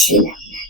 ছিলাম না।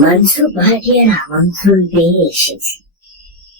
মনসুখ ভাটিয়ার আমন্ত্রণ পেয়ে এসেছি,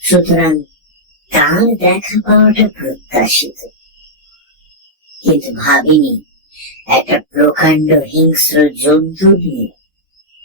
সুতরাং তার দেখা পাওয়াটা প্রত্যাশিত। কিন্তু ভাবিনি একটা প্রকাণ্ড হিংস্র জন্তু নিয়ে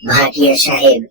ভাটিয়া সাহেব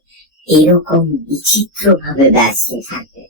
এরকম বিচিত্র ভাবে ব্যস্ত থাকে।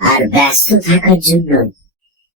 আর ব্যস্ত থাকার জন্য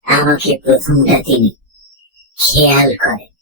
আমাকে প্রথমটা তিনি খেয়াল করেন।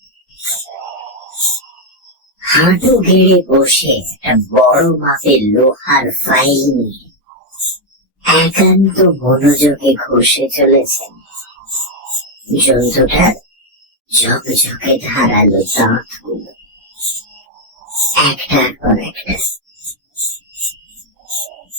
হাঁটু গেড়ে বসে একটা বড় মাপের লোহার ফাইল নিয়ে একান্ত মনোযোগে ঘষে চলেছেন। জন্তুটার ঝকঝকে ধারালো দাঁতগুলো একটার পর একটা।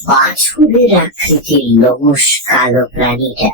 বাছুরের আকৃতির লোমশ কালো প্রাণীটা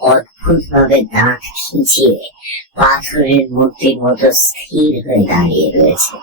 অদ্ভুত ভাবে দাঁত খিঁচিয়ে পাথরের মূর্তির মতো স্থির হয়ে দাঁড়িয়ে রয়েছে।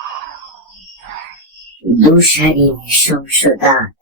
দুসারি নৃশংস দাঁত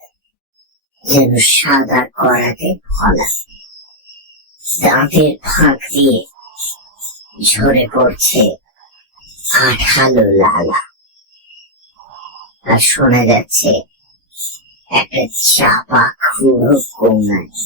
যেন সাদা করাতে ফলা। দাঁতের ফাঁক দিয়ে ঝরে পড়ছে আঠালো লালা, আর শোনা যাচ্ছে একটা চাপা ক্ষুরো গোঙানি।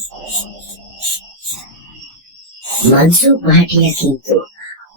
মনসুখ ভাটিয়া কিন্তু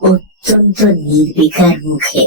অত্যন্ত নির্বিকার মুখে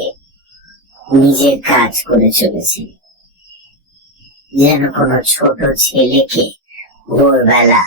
নিজের কাজ করে চলেছেন, যেন কোনো ছোট ছেলেকে ভোরবেলা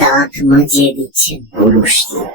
দাঁত মাজিয়ে দিচ্ছেন পুরুষ দিয়ে।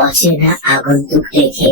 অচেনা আগন্তুক দেখে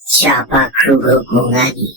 চাপা ক্ষুরো গোঙানি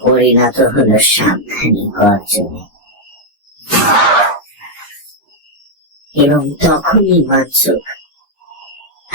পরিণত হলো সাবধানী গর্জনে। এবং তখনই মনসুখ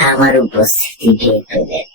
আমার উপস্থিতি টের পেলেন।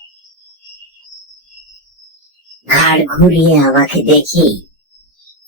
ঘাড় ঘুরিয়ে আমাকে দেখেই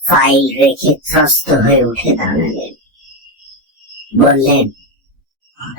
ফাইল রেখে ত্রস্ত হয়ে উঠে দাঁড়ালেন। বললেন,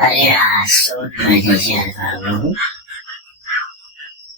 আরে আসুন ম্যানেজার বাবু,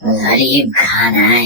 गरीब खाना है,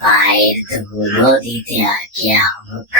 पायर धूलो दीते आ क्या होक।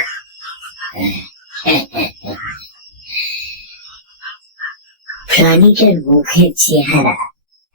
প্রাণীটার মুখের চেহারা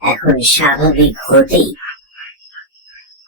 এখন স্বাভাবিক হতেই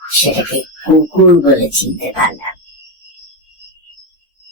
সেটাকে কুকুর বলে চিনতে পারলাম।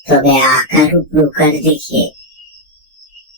তবে আকার ও প্রকার দেখে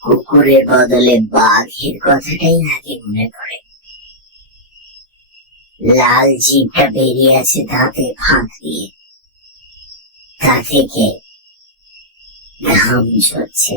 কুকুরের বদলে বাঘের কথাটাই আগে মনে পড়ে। লাল জিভটা বেরিয়ে আছে দাঁতে ফাঁক দিয়ে, তা থেকে ঘাম ঝরছে।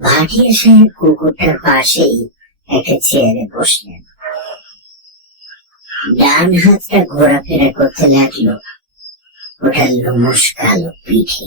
ভাটিয়া সাহেব কুকুরটার পাশেই একটা চেয়ারে বসলেন। ডান হাতটা ঘোরাফেরা করতে লাগলো ওটার লোমশ কালো পিঠে।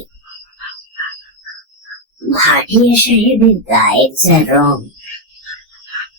ভাটিয়া সাহেবের গায়ের যা রং,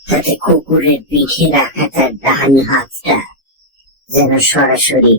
তাতে কুকুরের পিঠে রাখা তার ডান হাতটা যেন সরাসরি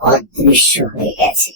অদৃশ্য হয়ে গেছে।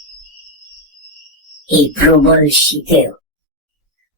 এই প্রবল শীতেও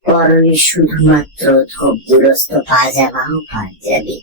পরনে শুধুমাত্র ধূপ দুরস্ত পাজামা ও পাঞ্জাবি।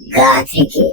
গা থেকে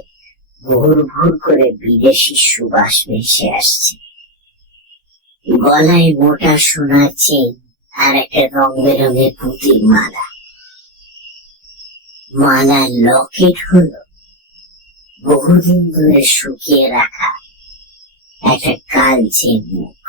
ভোর ভোর করে বিদেশি সুবাস ভেসে আসছে। গলায় মোটা সোনার চেন আর একটা রং বেরঙের পুঁতির মালা। মালার লকেট হলো বহুদিন ধরে শুকিয়ে রাখা একটা কালচে মুখ,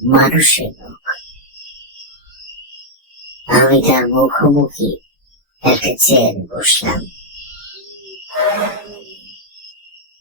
মানুষের মুখ। আমি তার মুখোমুখি একটা চেয়ারে বসলাম।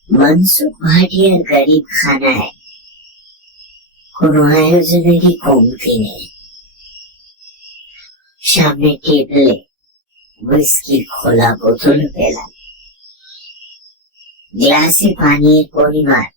মনসুখ ভাটিয়ার গরিব খানায় কোনো আয়োজনেরই কমতি নেই। সামনে টেবিলে হুইস্কির খোলা বোতল পেলাম। গ্লাসে পানির পরিমাণ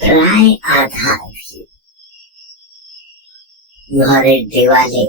প্রায় আধা। ঘরের দেওয়ালে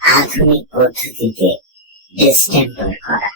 আধুনিক পদ্ধতিতে ডিস্টেম্পার করা,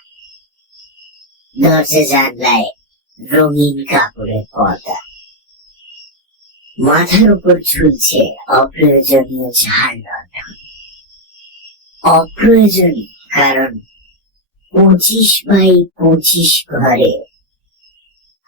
দরজা জানলায় রঙিন কাপড়ের পর্দা। মাথার উপর ঝুলছে অপ্রয়োজনীয় ঝাড় লণ্ঠন। অপ্রয়োজনীয় কারণ 25x25 ঘরে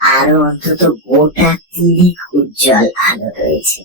আরো অন্তত গোটা 3 উজ্জ্বল আলো রয়েছে।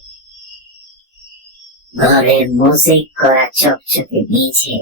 ঘরের মোজাইক করা চকচকে মেঝে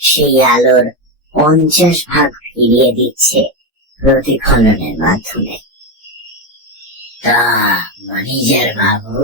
সেই আলোর 50 ভাগ ফিরিয়ে দিচ্ছে প্রতিফলনের মাধ্যমে। তা ম্যানেজার বাবু,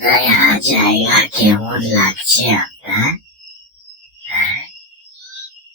নয়া জায়গা কেমন লাগছে আপনার?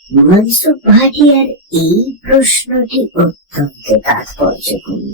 মনসুখ ভাটিয়ার এই প্রশ্নটি অত্যন্ত তাৎপর্যপূর্ণ,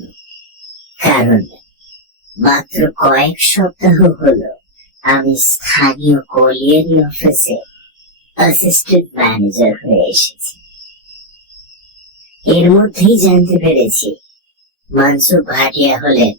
কারণ মাত্র কয়েক সপ্তাহ হলো আমি স্থানীয় কলিয়ারি অফিসে অ্যাসিস্ট্যান্ট ম্যানেজার হয়ে এসেছি। এর মধ্যেই জানতে পেরেছি মনসুখ ভাটিয়া হলেন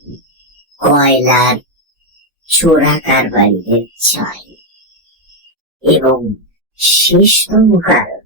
কয়লার চোরা কারবারিদের চাই, এবং শেষতম কারণ,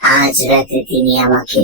আজ রাতে তিনি আমাকে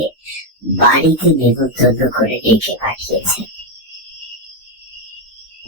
বাড়িতে নেমন্তন্ন করে ডেকে পাঠিয়েছেন।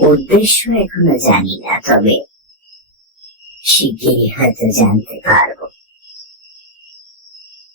উদ্দেশ্য এখনো জানি না, তবে শিগগিরই হয়তো জানতে পারব।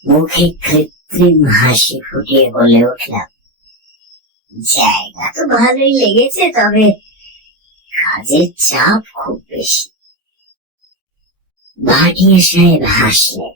মুখে কৃত্রিম হাসি ফুটিয়ে বলে উঠলাম, জায়গা তো ভালোই লেগেছে, তবে কাজের চাপ খুব বেশি। ভাটিয়া সাহেব হাসলেন।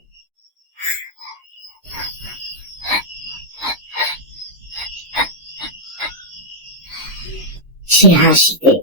সে হাসিতে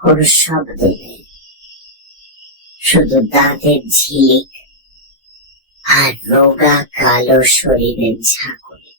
কোনো শব্দ নেই, শুধু দাঁতের ঝিলিক আর রোগা কালো শরীরের ঝাঁকুনি।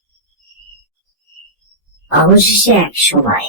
অবশেষে এক সময়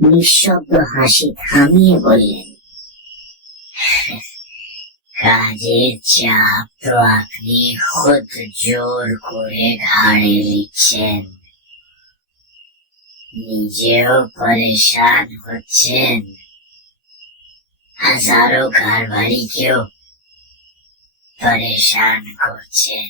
নিঃশব্দ হাসি থামিয়ে বললেন, কাজের চাপ তো আপনি খুদ জোর করে ঘাড়ে নিচ্ছেন, নিজেও পরেশান হচ্ছেন, হাজারো কারবারিকেও পরেশান করছেন।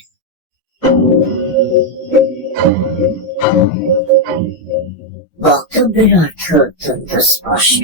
বক্তব্যের অর্থ অত্যন্ত স্পষ্ট,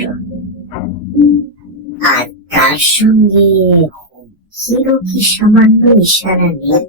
আর তার সঙ্গে হুমকিরও কি সামান্য ইশারা নেই?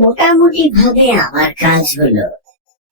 মোটামুটি ভাবে আমার কাজ হলো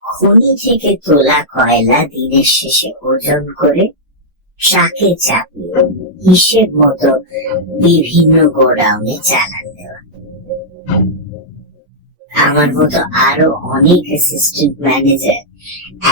খনি থেকে তোলা কয়লা দিনের শেষে ওজন করে ট্রাকে চাপিয়ে হিসেব মতো বিভিন্ন গোডাউনে চালান দেওয়া। আমার মতো আরো অনেক অ্যাসিস্ট্যান্ট ম্যানেজার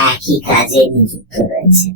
একই কাজে নিযুক্ত রয়েছে।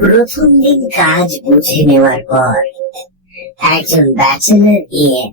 প্রথম দিন কাজ বুঝে নেওয়ার পর একজন ব্যাচেলর ইএন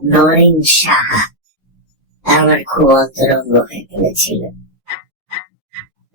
নরেন সাহা আমার খুব অন্তরঙ্গ হয়ে পড়েছিল।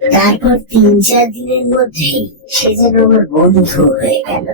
তারপর 3-4 দিনের মধ্যেই সে যেন আমার বন্ধু হয়ে গেল।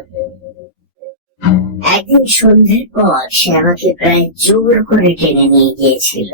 একদিন সন্ধ্যের পর সে আমাকে প্রায় জোর করে টেনে নিয়ে গিয়েছিল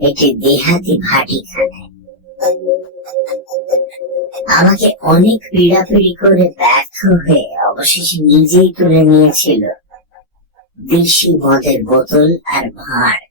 একটি দেহাতি ভাটিখানায়। আমাকে অনেক পীড়াপিড়ি করে ব্যর্থ হয়ে অবশেষে নিজেই তুলে নিয়েছিল দেশি মদের বোতল আর ভাঁড়।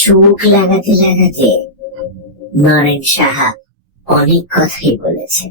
চোখ লাগাতে লাগাতে নরেন সাহা অনেক কথাই বলেছে।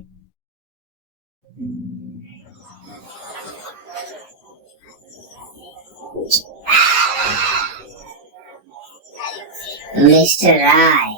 মিস্টার রায়,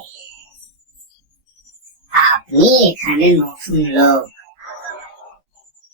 আপনি এখানে নতুন লোক,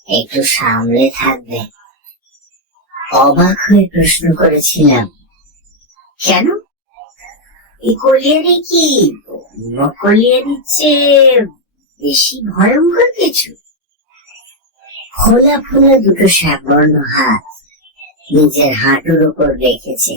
একটু সামলে থাকবেন। অবাক হয়ে প্রশ্ন করেছিলাম, কেন? এই কলিয়ারি কি অন্য কলিয়ারির চেয়ে বেশি ভয়ঙ্কর কিছু? খোলা খোলা দুটো শ্যামবর্ণ হাত নিজের হাঁটুর উপর রেখেছে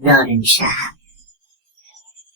নরেন সাহা।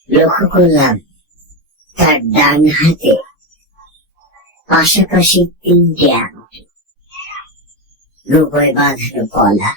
লক্ষ্য করলাম তার ডান হাতে পাশাপাশি 3টে আঙুল, রূপোয় বাঁধানো পলা,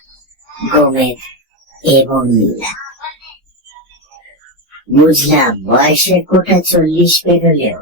গোমেদ এবং নীলা। বুঝলাম বয়সের কোটা 40 পেরোলেও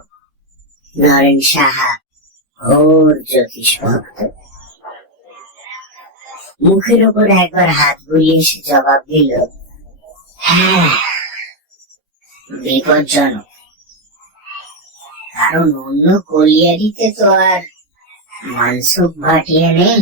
নরেন সাহা ঘোর জ্যোতিষ ভক্ত। মুখের ওপর একবার হাত বুলিয়ে সে জবাব দিল, হ্যাঁ, বিপজ্জনক, কারণ অন্য কলিয়ারিতে তো আর মনসুখ ভাটিয়া নেই।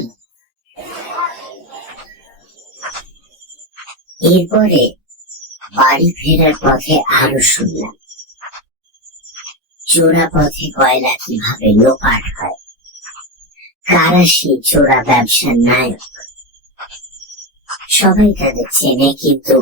এরপরে বাড়ি ফেরার পথে আরো শুনলাম চোরা পথে কয়লা কিভাবে লোপাট হয়, কারা সেই চোরা ব্যবসার নায়ক। সবাই তাদের চেনে, কিন্তু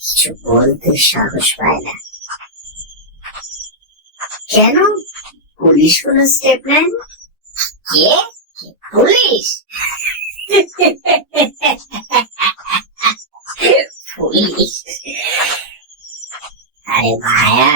কিছু বলতে সাহস পায় না। কেন পুলিশ কোন স্টেপ নেন? কে পুলিশ? পুলিশ? আরে ভাইয়া,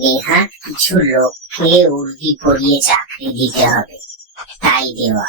নেহাত কিছু লোককে উর্দি পরিয়ে চাকরি দিতে হবে, তাই দেওয়া।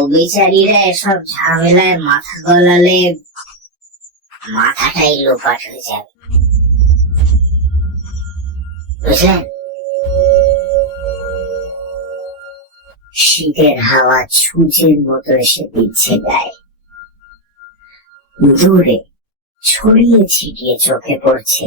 অবিচারীরা এসব ঝামেলায় মাথা গলালে মাথাটাই লোপাট হয়ে যাবে, বুঝলেন? শীতের হাওয়া ছুঁচের মতো এসে দিচ্ছে গায়ে। দূরে ছড়িয়ে ছিটিয়ে চোখে পড়ছে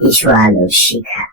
কিছু আলোর শিখা।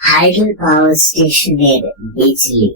হাইডেল পাওয়ার স্টেশনের বিজলি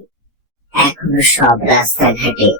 এখনো সব রাস্তাঘাটে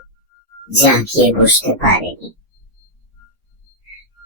জাঁকিয়ে বসতে পারেনি।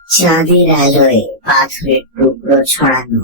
চাঁদের আলোয় পাথরের টুকরো ছড়ানো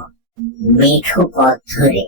মেঠো পথ ধরে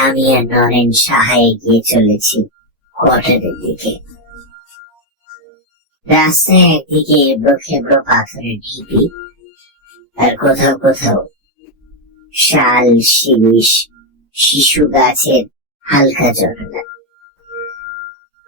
আমি আর নরেন সাহা এগিয়ে চলেছি কোয়ার্টারের দিকে। রাস্তায় একদিকে এবড়ো খেবড়ো পাথরের ঢিপি, আর কোথাও কোথাও শাল, শিরিষ, শিশু গাছের হালকা জটলা।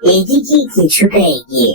এদিকে কিছুটা এগিয়ে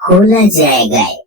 খোলা জায়গায়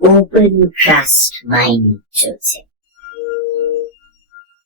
ওপেন ট্রাস্ট মাইনিং চলছে।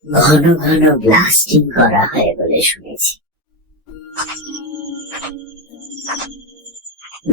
ঘন ঘন ব্লাস্টিং করা হয় বলে শুনেছি।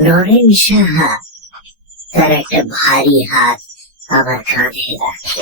নরেন সাহা তার একটা ভারী হাত আমার কাঁধে রাখল,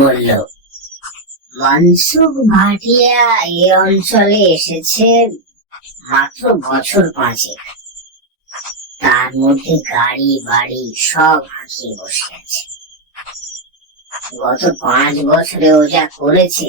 বলল, মনসুখ ভাটিয়া এই অঞ্চলে এসেছে মাত্র বছর 5 তার মধ্যে গাড়ি বাড়ি সব হাঁকিয়ে বসে আছে। গত 5 বছরে ও যা করেছে,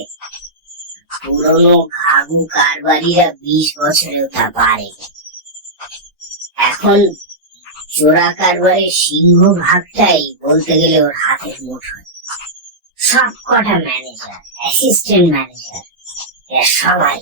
পুরনো ঘাঘু কারবারিরা 20 বছরেও তা পারেনি। এখন চোরা কারবারের সিংহ ভাগটাই বলতে গেলে ওর হাতের মুঠোয়। সব কটা ম্যানেজার, অ্যাসিস্ট্যান্ট ম্যানেজার, এরা সবাই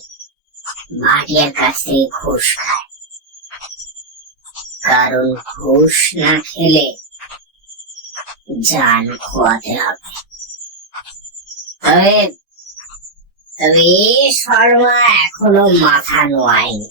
ভাটিয়ার কাছ থেকে ঘুষ খায়। কারণ ঘুষ না খেলে জান খোয়াতে হবে। তবে শর্মা এখনো মাথা নোয়ায়নি।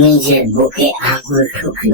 নিজের বুকে আঙুল ঠুকল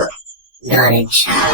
নরেন সাহা।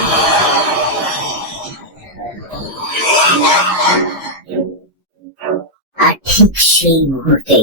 আর ঠিক সেই মুহূর্তে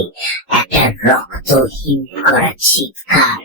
একটা রক্তহীন করা চিৎকার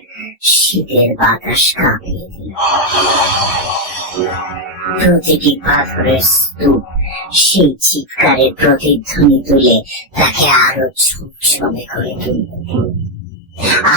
শীতের বাতাস কাঁপিয়ে দিল। প্রতিটি পাথরের স্তূপ সেই চিৎকারের প্রতিধ্বনি তুলে তাকে আরো ঝুমঝুমে করে তুলল।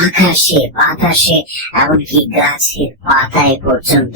আকাশে, বাতাসে, এমনকি গাছের পাতায় পর্যন্ত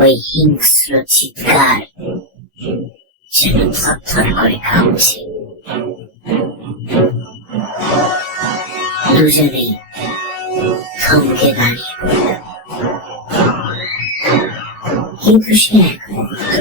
ওই হিংস্র চিৎকার যেন থরথর করে কাঁপছে। দুজনেই থমকে দাঁড়িয়ে পড়ল। কিন্তু সে এক মুহূর্ত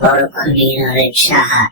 পরক্ষণে নরেন সাহা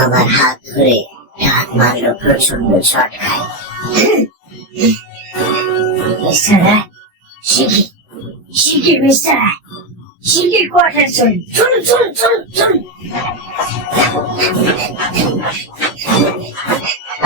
আমার হাত ধরে টান মারল প্রচন্ড ঝটকায়। মিস্টার রায়, শিগগির মিস্টার রায়, শিগগির কোয়ার্টার চলুন, চলুন চলুন চলুন চলুন।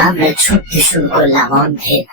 আমরা ছুটতে শুরু করলাম অন্ধের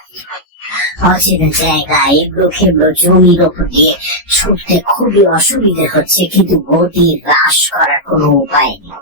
অচেনা জায়গা, এবড়ো খেবড়ো জমির ওপর দিয়ে ছুটতে খুবই অসুবিধে হচ্ছে, কিন্তু গতি হ্রাস করার কোনো উপায় নেই।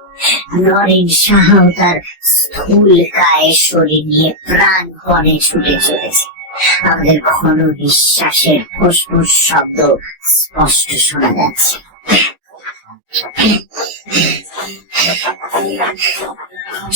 নরেন সাহাও তার স্থূল কায়ে শরীর নিয়ে প্রাণপণে ছুটে চলেছে। আমাদের ঘন নিঃশ্বাসের ফুসফুস শব্দ স্পষ্ট শোনা যাচ্ছে।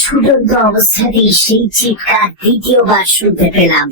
ছুটন্ত অবস্থাতেই সেই চিৎকার দ্বিতীয়বার শুনতে পেলাম,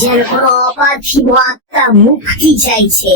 যেন কোনো অপার্থিব আত্মা মুক্তি চাইছে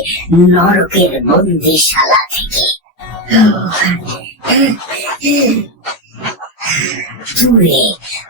নরকের বন্দিশালা থেকে। দূরে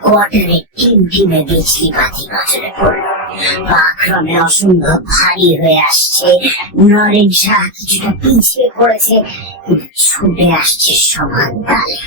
কোয়ার্টারের টিমে বিজলি বাতি নজরে পড়ল। পাক্রমে অসম্ভব ভারী হয়ে আসছে। নরেন শাহ কিছুটা পিছিয়ে পড়েছে, ছুটে আসছে সমান তালে।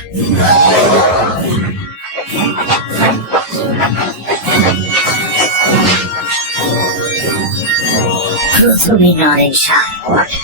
প্রথমে নরেন শাহ কোয়ার্টার,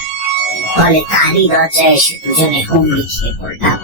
ফলে তারই দরজায় এসে দুজনে হুমড়ি খেয়ে পড়লাম।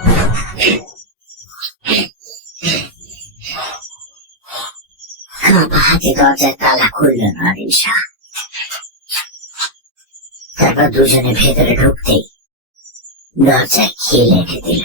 কাঁপা হাতে দরজায় তালা খুলল নরেন শাহ। তারপর দুজনে ভেতরে ঢুকতেই দরজায় খিল এঁটে দিল।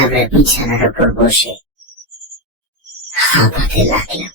আমরা বিছানার উপর বসে হাঁপাতে লাগলাম।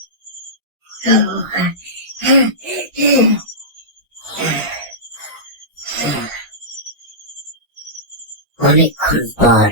অনেকক্ষণ পর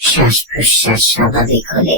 শ্বাস প্রশ্বাস স্বাভাবিক হলে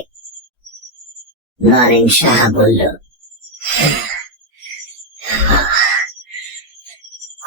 নরেন শাহ বলল,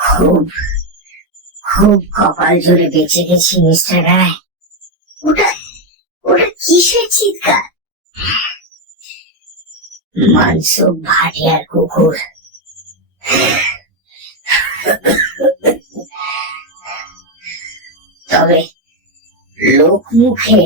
খুব খুব কপাল জোরে বেঁচে গেছি মিস্টার রায়। ওটা ওটা কিসের চিৎকার? মানসুখ ভাটিয়ার কুকুর। তবে লোক মুখে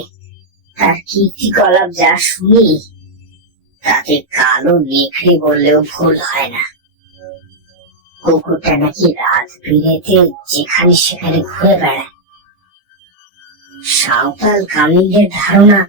তার কীর্তিকলাপ যা শুনি, তাতে কালো নেকড়ে বললেও ভুল হয় না। কুকুরটা নাকি রাত বিরেতে যেখানে সেখানে ঘুরে বেড়ায়। সাঁওতাল কামিলদের ধারণা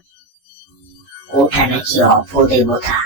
ওটা নাকি অপদেবতা।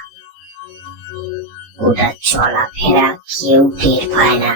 ওটা চলাফেরা কেউ টের পায় না,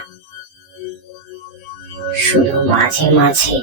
শুধু মাঝে মাঝে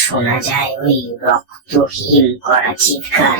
শোনা যায় ওই রক্তহীন করা চিৎকার।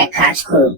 এক কাজ করুন,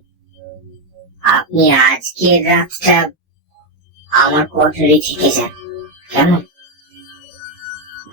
আপনি আজকের রাতটা আমার কোয়ার্টারে থেকে যান, কেমন?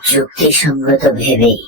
যুক্তিসঙ্গত ভেবেই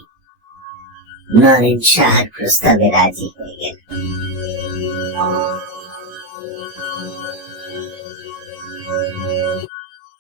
নরেন শাহর প্রস্তাবে রাজি হয়ে গেল।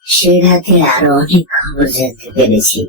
সে রাতে আরো অনেক খবর জানতে পেরেছি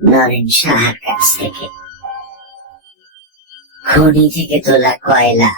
নরেন শাহর কাছ থেকে। খনি থেকে তোলা কয়লা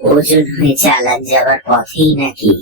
ওজন হয়ে চালান যাবার পথেই নাকি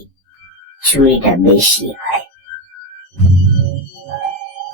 চুরিটা বেশি হয়।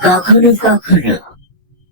কখনো কখনো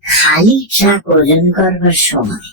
খালি ট্রাক ওজন করবার সময়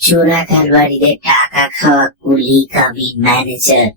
চোরা কারবারিদের টাকা খাওয়া কুলি কামিন ম্যানেজার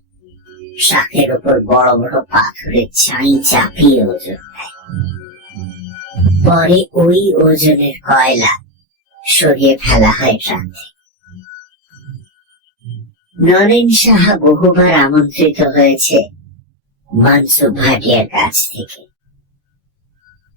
ট্রাকের উপর বড় বড় পাথরের ছাই চাপিয়ে ওজন দেয়। পরে ওই ওজনের কয়লা সরিয়ে ফেলা হয় ট্রাক থেকে। নরেন শাহ বহুবার আমন্ত্রিত হয়েছে মানসুখ ভাটিয়ার কাছ থেকে,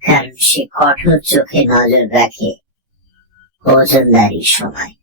কারণ সে কঠোর চোখে নজর রাখে ওজনদারির সময়।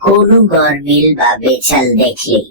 কোনো গরমিল বা বেচাল দেখলেই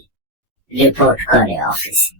রিপোর্ট করে অফিসে,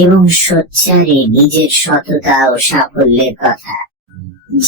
এবং সোচ্চারে নিজের সততা ও সাফল্যের কথা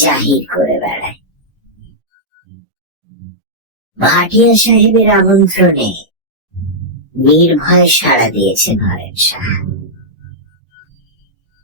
জাহির করে বেড়ায়। ভাটিয়া সাহেবের আমন্ত্রণে নির্ভয় সাড়া দিয়েছে নরেন শাহ,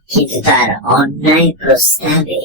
কিন্তু তার অন্যায় প্রস্তাবে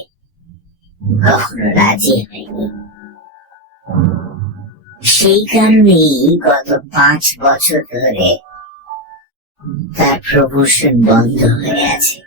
কখনো রাজি হয়নি। সেই কারণেই গত 5 বছর ধরে তার প্রমোশন বন্ধ হয়ে আছে।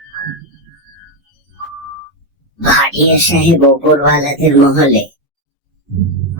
ভাটিয়া সাহেব ওপরওয়ালাদের মহলে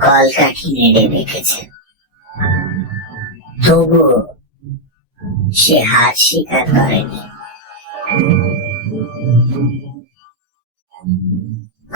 কলকাঠি নেড়ে রেখেছেন, তবুও সে হার স্বীকার করেনি।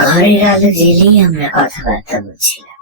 ঘরের আলো জ্বেলেই আমরা কথাবার্তা বলছিলাম।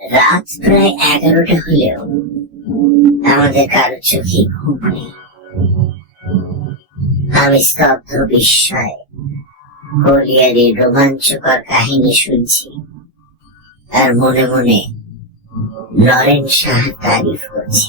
রাত প্রায় 11টা হলেও আমাদের কারো চোখে ঘুম নেই। আমি স্তব্ধ বিস্ময়ে কলিয়ারির রোমাঞ্চকর কাহিনী শুনছি, আর মনে মনে নরেন শাহ তারিফ করছি।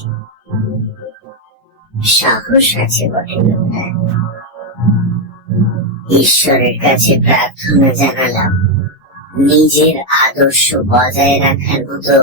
সাহস আছে বটে লোকটার। ঈশ্বরের কাছে প্রার্থনা জানালাম নিজের আদর্শ বজায় রাখার মতো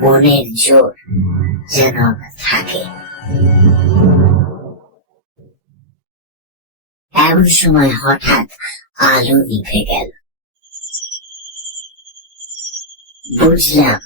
মনের জোর যেন আমার থাকে। এমন সময় হঠাৎ আলো নিভে গেল। বুঝলাম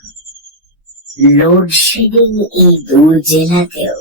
লোডশেডিং এই দূর জেলাতেও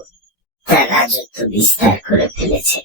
তার রাজত্ব বিস্তার করে ফেলেছে।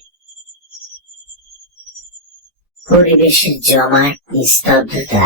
পরিবেশের জমাট নিস্তব্ধতা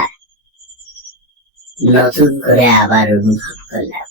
নতুন করে আবার অনুভব করলাম।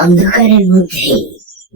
অন্ধকারের মধ্যেই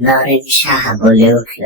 নরেন সাহা বলে উঠল,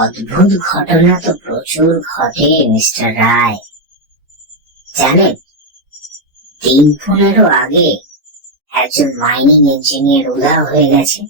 অদ্ভুত ঘটনা তো প্রচুর ঘটে মিস্টার রায়। জানেন, 3-15 আগে একজন মাইনিং ইঞ্জিনিয়ার উধাও হয়ে গেছে,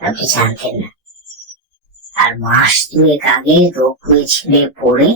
আপনি জানতেন না। আর মাস 2 আগে রোপওয়ে ছিঁড়ে পড়ে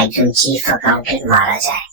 একজন চিফ অ্যাকাউন্টেন্ট মারা যায়।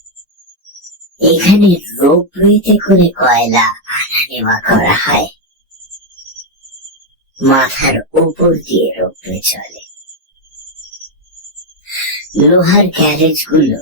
এখানে রোপওয়েতে করে কয়লা আনা নেওয়া করা হয়, মাথার উপর দিয়ে রোপওয়ে চলে। লোহার গ্যারেজ গুলো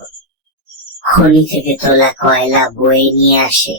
খনি থেকে তোলা কয়লা বয়ে নিয়ে আসে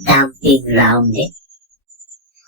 ডাম্পিং গ্রাউন্ডে,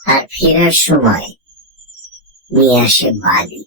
আর ফেরার সময় নিয়ে আসে বালি।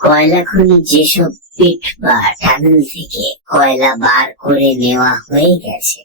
কয়লা খনি যেসব পিট বা টানেল থেকে কয়লা বার করে নেওয়া হয়ে গেছে,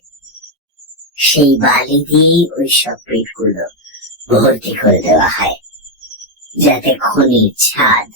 সেই বালি দিয়ে ওইসব পিট গুলো ভর্তি করে দেওয়া হয়, যাতে খনির ছাদ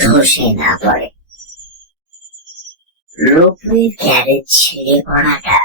ধসে না পড়ে। রোপওয়ে গ্যারেজ ছেড়ে পড়াটা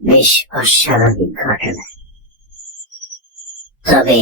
বেশ অস্বাভাবিক ঘটনা। তবে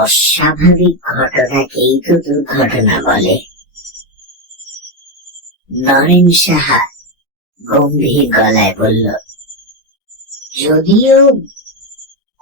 অস্বাভাবিক ঘটনাকেই তো দুর্ঘটনা বলে। নরেন সাহা গম্ভীর গলায় বলল, যদিও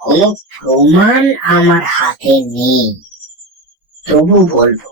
কোনো প্রমাণ আমার হাতে নেই, তবু বলবো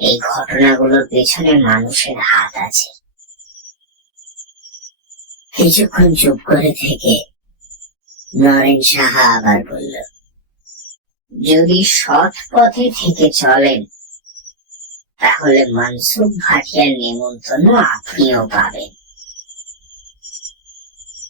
এই ঘটনাগুলোর পেছনে মানুষের হাত আছে। কিছুক্ষণ চুপ করে থেকে নরেন সাহা আবার বলল, যদি সৎ পথে থেকে চলেন তাহলে মনসুখ ভাটিয়ার নিমন্ত্রণ আপনিও পাবেন।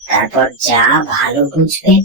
তারপর যা ভালো বুঝবেন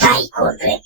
তাই করবেন।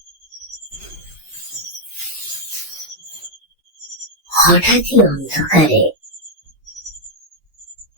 হঠাৎই অন্ধকারে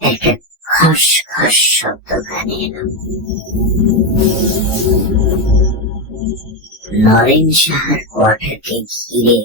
একটা খস খস শব্দ কানে এলো। নরেন সাহার কোয়ার্টারকে ঘিরে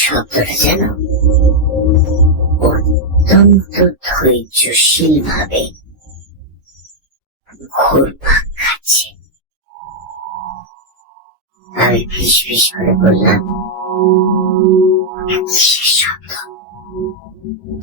শব্দটা যেন অত্যন্ত ধৈর্যশীল ভাবে ঘুরপাক খাচ্ছে। আমি ফিস ফিস করে বললাম, কিসের শব্দ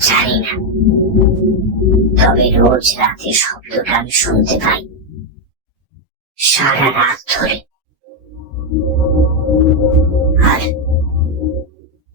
জানি না, তবে রোজ রাতে শব্দটা আমি শুনতে পাই, সারা রাত ধরে। আর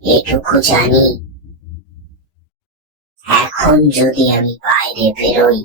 এটুকু জানি, এখন যদি আমি বাইরে বেরোই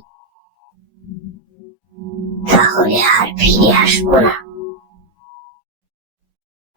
তাহলে আর ফিরে আসবো না।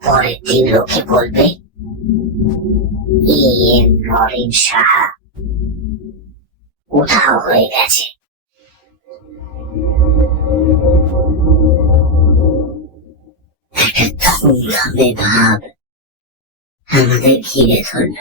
পরের দিন লোকে বলবে এম নরেন সাহা উধাও হয়ে গেছে। একটা ধুমধামে ভাব আমাদের ঘিরে ধরল।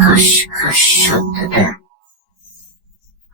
খস খস শব্দটা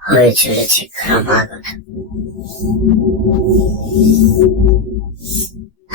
হয়ে চলেছে ক্রমাগত।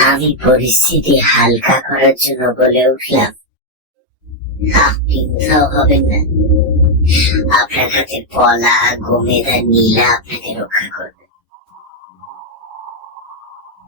আমি পরিস্থিতি হালকা করার জন্য বলে উঠলাম, আপনি উধাও হবেন না, আপনার হাতে পলা, গোমেদ আর নীলা আপনাকে রক্ষা করবে।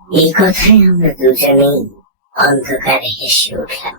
এই কথায় আমরা দুজনেই অন্ধকারে হেসে উঠলাম।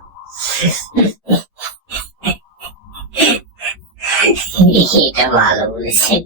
এটা ভালো বলেছেন।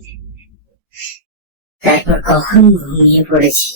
তারপর কখন ঘুমিয়ে পড়েছি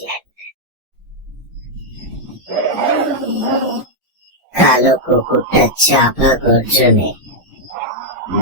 কালো কুকুরটা চাপা গর্জনে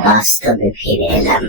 বাস্তবে ফিরে এলাম।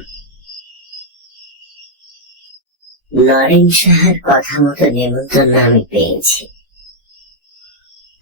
নরেন সাহার কথা মতো নিমন্ত্রণ আমি পেয়েছি,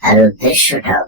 আর উদ্দেশ্যটাও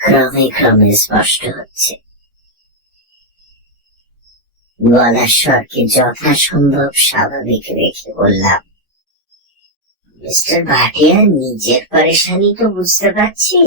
ক্রমে ক্রমে স্পষ্ট হচ্ছে। গলার স্বরকে যথাসম্ভব স্বাভাবিক রেখে বললাম, মিস্টার ভাটিয়া নিজের পরেশানি তো বুঝতে পারছি,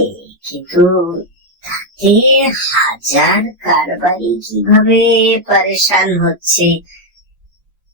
কিন্তু তাতে হাজার কারবারি কিভাবে পরেশান হচ্ছে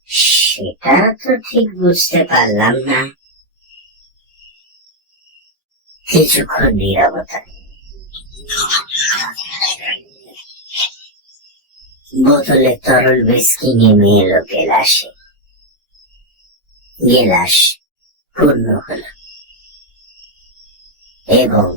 সেটা তো ঠিক বুঝতে পারলাম না। কিছুক্ষণ নীরবতা। বোতলে তরল বিস্কি নেমে এলো গেলাসে। গেলাস পূর্ণ হল এবং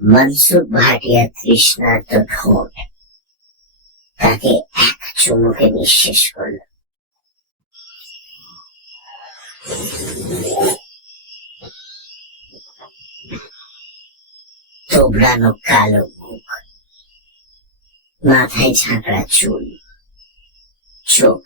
মনসুখ ভাটিয়া তৃষ্ণার্ত ঠোঁট তাকে এক চুমুকে নিঃশেষ করল। তোবড়ানো কালো মুখ, মাথায় ঝাঁকড়া চুল, চোখ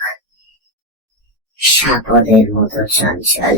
সাপদের মতো চঞ্চল।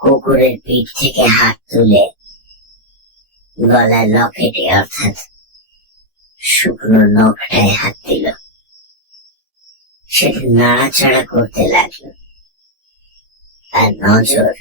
কুকুরের পিঠ থেকে হাত তুলে গলার লকেটে অর্থাৎ শুকনো নখটায় হাত দিল। সেটা নাড়াচাড়া করতে লাগলো, আর নজর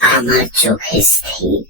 আমার চোখে স্থির।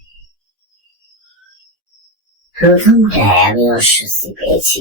প্রথমটায় আমি অস্বস্তি পেয়েছি,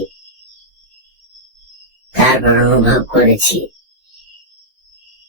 তারপর অনুভব করেছি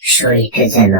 শরীরটা যেন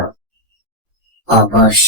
অবশ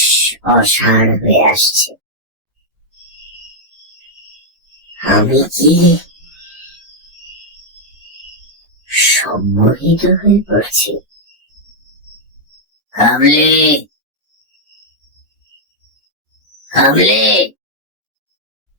অসাড় হয়ে আসছে। আমি কি সম্মোহিত হয়ে পড়ছি? কামলে, কামলে!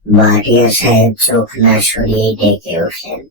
ভাটিয়া সাহেব চোখ না সরিয়ে ডেকে উঠলেন,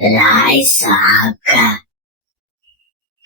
রায় সাহব কা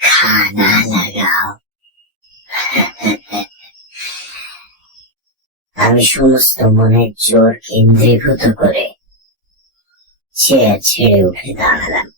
খানা লাগাও। আমি সমস্ত মনের জোর কেন্দ্রীভূত করে চেয়ার ছেড়ে উঠে দাঁড়ালাম।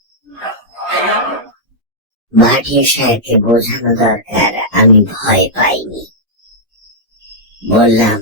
ভাটিয়া সাহেবকে বোঝানো দরকার আমি ভয় পাইনি। বললাম,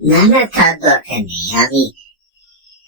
না না, তার দরকার নেই,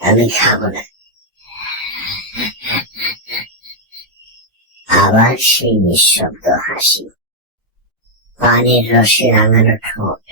আমি খাবো না। আবার সেই নিঃশব্দ হাসি, পানের রসে রাঙানো ঠোঁট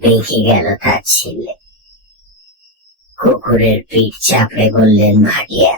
বেঁকে গেল তার ছিলে। কুকুরের পিঠ চাপড়ে বললেন ভাটিয়া,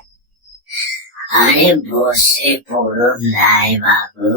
আরে বসে পড়ুন রায় বাবু,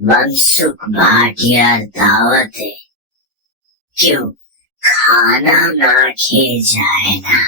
মনসুখ ভাটিয়ার দাওয়াতে কেউ খানা না খেয়ে যায় না।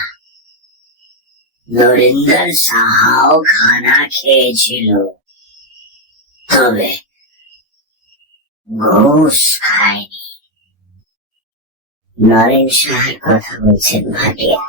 নরিন্দর সাহাও খানা খেয়েছিল, তবে ঘুষ খায়নি। নরেন সাহার কথা বলছেন ভাটিয়া,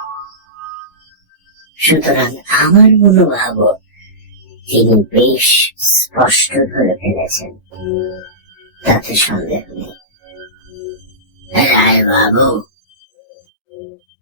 সুতরাং আমার মনোভাব তিনি বেশ স্পষ্ট ধরে ফেলেছেন, তাতে সন্দেহ নেই। রায় বাবু,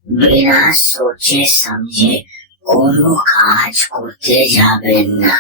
বিনা সোচে সমঝে কোনো কাজ করতে যাবেন না,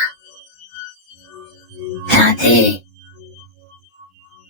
তাতে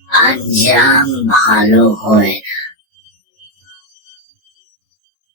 আঞ্জাম ভালো হয় না।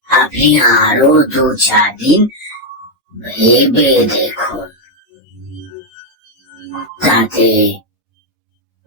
আপনি আরো 2-4 দিন ভেবে দেখুন, তাতে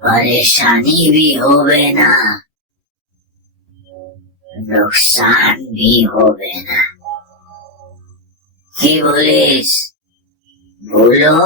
परेशानी भी होवे ना, नुकसान भी होवे ना। কি বলিস? বলো।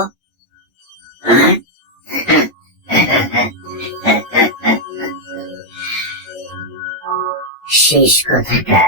শেষ কথাটা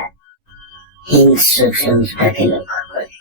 হিংস্র জন্তুটাকে লক্ষ্য করে।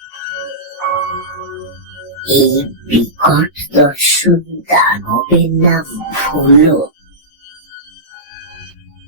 এই বিকট দর্শন দানবের নাম ভুলো।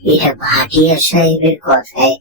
এটা ভাটিয়া সাহেবের কথায়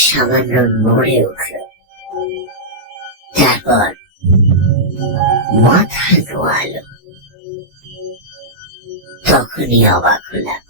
সামান্য নড়ে উঠল, তারপর মাথা নোয়ালো। তখনই অবাক হলাম,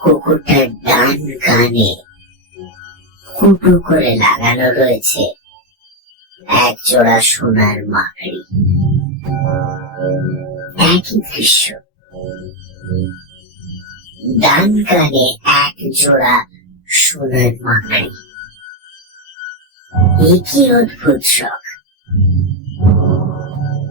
কুকুরটার ডান কানে ফুটো করে লাগানো রয়েছে এক জোড়া সোনার মাকড়ি। একই দৃশ্য, ডান কানে এক জোড়া সোনার মাকড়ি। কি অদ্ভুত শখ!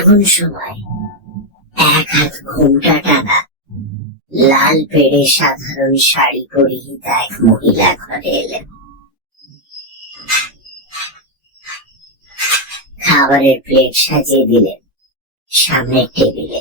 এমন সময় এক হাত ঘোমটা টানা লাল পেড়ে সাধারণ শাড়ি পরিহিত এক মহিলা ঘরে এলেন। খাবারের প্লেট সাজিয়ে দিলেন সামনের টেবিলে।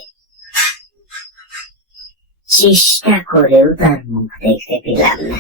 চেষ্টা করেও তার মুখ দেখতে পেলাম না।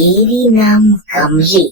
এরই নাম কমলি।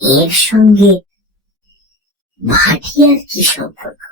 এর সঙ্গে ভাটিয়ার কি সম্পর্ক?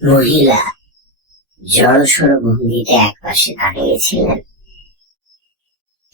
মহিলা জড়সড় ভঙ্গিতে একপাশে দাঁড়িয়েছিলেন।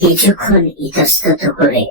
কিছুক্ষণ ইতস্তত করে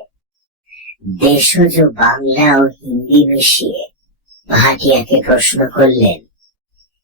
দেশজ বাংলা ও হিন্দি মিশিয়ে ভাটিয়াকে প্রশ্ন করলেন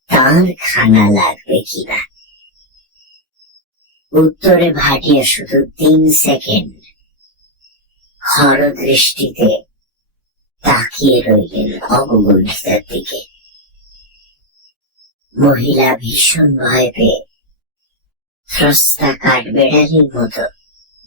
তার খানা লাগবে কিনা। উত্তরে ভাটিয়া শুধু 3 সেকেন্ড খর দৃষ্টিতে তাকিয়ে রইলেন অবগুণ্ঠিতার দিকে। মহিলা ভীষণ ভয় পেয়ে স্রষ্টা কাঠবেড়ালির মতো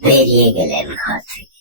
বেরিয়ে গেলেন ঘর থেকে।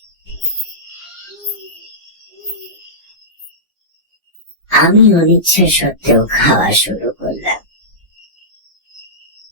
আমি অনিচ্ছা সত্ত্বেও খাওয়া শুরু করলাম।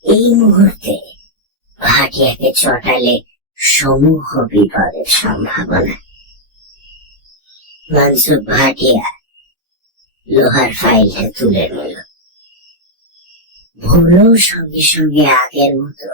এই মুহূর্তে ভাটিয়াকে চটালে সমূহ বিপদের সম্ভাবনা। মনসুখ ভাটিয়া লোহার ফাইলটা তুলে নিল। ভুলো সঙ্গে সঙ্গে আগের মতো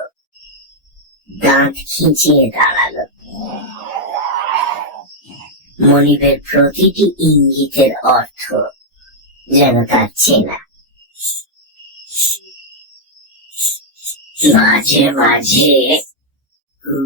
দাঁত খিঁচিয়ে দাঁড়ালো। মনিবের প্রতিটি ইঙ্গিতের অর্থ যেন তার চেনা। মাঝে মাঝে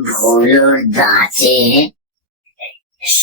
ভুলোর দাঁতে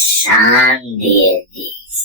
শান দিয়ে দিস।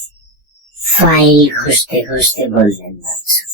ফাইল ঘষতে ঘষতে বললেন মনসুখ।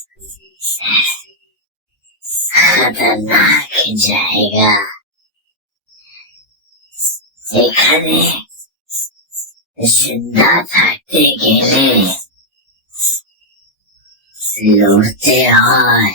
খতরনাক জায়গা, এখানে জিন্দা থাকতে গেলে লড়তে হয়।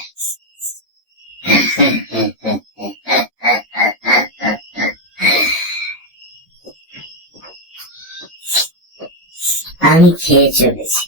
আমি খেয়ে চলেছি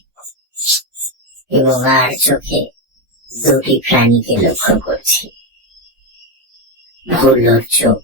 এবং আর চোখে দুটি প্রাণীকে লক্ষ্য করছি। ভুলোর চোখ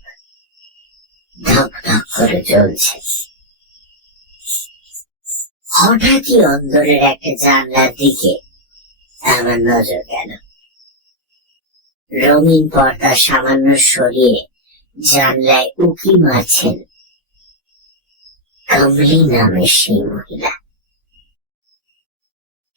ধক ধক করে জ্বলছে। হঠাৎই অন্দরের একটা জানলার দিকে আমার নজর গেল। রঙিন পর্দা সামান্য সরিয়ে জানলায় উকি মারছেন কমলি নামের সেই মহিলা।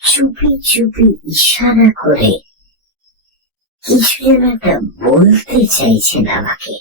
চুপি চুপি ইশারা করে কিছু যেন একটা বলতে চাইছেন আমাকে।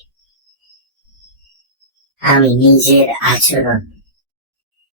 আমি নিজের আচরণ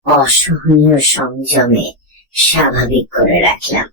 অসহনীয় সংযমে স্বাভাবিক করে রাখলাম।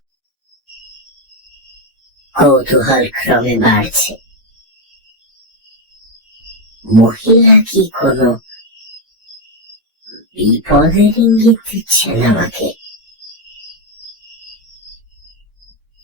কৌতূহল ক্রমে বাড়ছে। মহিলা কি কোনো বিপদের ইঙ্গিত দিচ্ছেন আমাকে?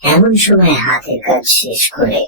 এমন সময় হাতের কাজ শেষ করে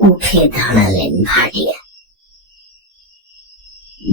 উঠে দাঁড়ালেন ভাটিয়া।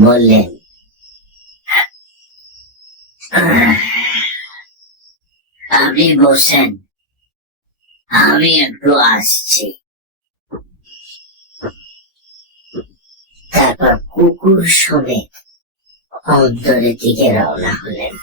বললেন, আপনি বসেন, আমি একটু আসছি। তারপর কুকুর সমেত অন্তরের দিকে রওনা হলেন।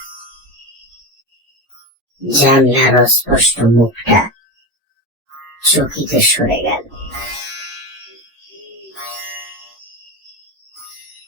জানলার অস্পষ্ট মুখটা চকিতে সরে গেল।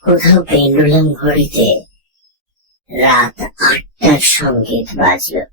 কোথাও পেন্ডুলাম ঘড়িতে রাত 8টার সংকেত বাজল।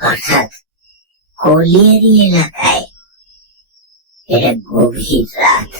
অর্থাৎ কলিয়ারি এলাকায় এটা গভীর রাত।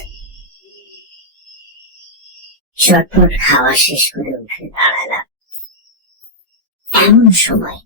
চটপট খাওয়া শেষ করে উঠে দাঁড়ালাম। এমন সময়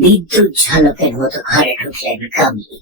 বিদ্যুৎ ঝলকের মতো ঘরে ঢুকলেন কমলি।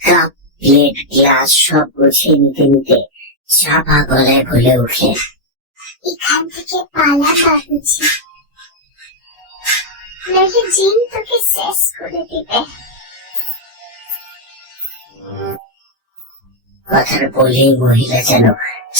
কাপ, প্লেট, গ্লাস সব গুছিয়ে নিতে নিতে চাপা গলায় বলে উঠলেন, এখান থেকে পালা বাবুজি, নইলে জিন তোকে শেষ করে দিবে। কথার বলেই মহিলা যেন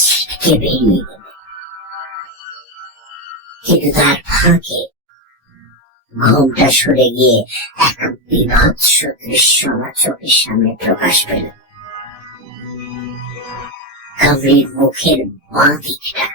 ছিটকে বেরিয়ে গেল। কিন্তু তার ফাঁকে ঘুমটা সরে গিয়ে এক বীভৎস দৃশ্য আমার চোখের সামনে প্রকাশ পেল। কামড়ির মুখের বাঁ দিকটা,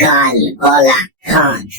গাল, গলা, কাঁধ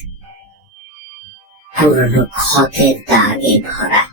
পুরনো ক্ষতের দাগে ভরা।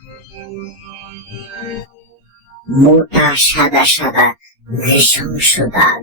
মোটা সাদা সাদা নৃশংস দাগ।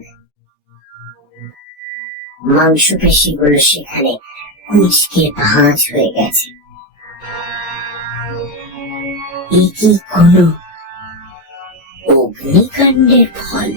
মাংসপেশিগুলো সেখানে কুঁচকে ভাঁজ হয়ে গেছে। এ কি কোনো অগ্নিকাণ্ডের ফল?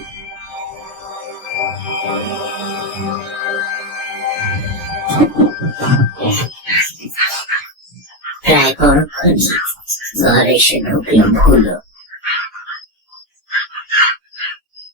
প্রায় পরক্ষণ ঘরে এসে ঢুকলো ভুলো।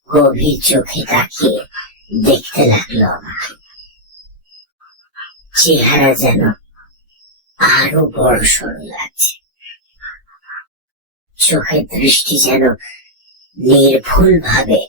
গভীর চোখে তাকিয়ে দেখতে লাগলো আমাকে। চেহারা যেন আরো বড় সড়ো লাগছে। চোখের দৃষ্টি যেন নির্ভুল ভাবে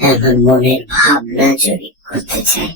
এমন মনের ভাবনা জড়িত করতে চায়।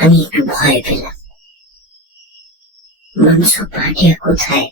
আমি একটু ভয় পেলাম। মনসুখ ভাটিয়া কোথায়?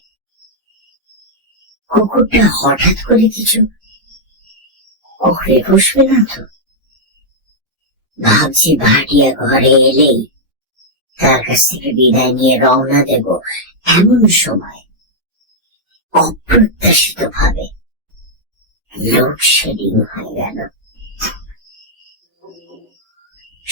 কুকুরটা হঠাৎ করে কিছু ওখড়ে বসবে না তো? ভাবছি ভাটিয়া ঘরে এলেই তার কাছ থেকে বিদায় নিয়ে রওনা দেব। এমন সময় অপ্রত্যাশিত ভাবে লোডশেডিং হয়ে গেল।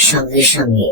সঙ্গে সঙ্গে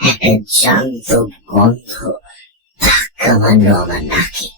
একটা জ্যান্ত গন্ধ ধাক্কা মারল আমার নাকে।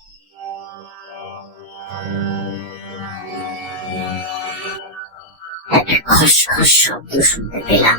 একটা খসখস শব্দ শুনতে পেলাম।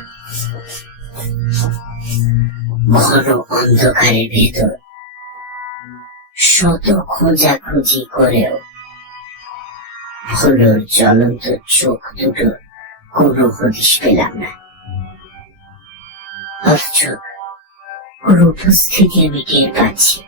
ঘন অন্ধকারের ভেতর শত খোঁজাখুঁজি করেও ভুলোর জ্বলন্ত চোখ দুটোর কোনো হদিশ পেলাম না। অথচ ওর উপস্থিতি আমি টের পাচ্ছি।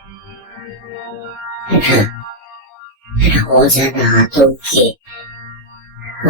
এটা অজানা আতঙ্কে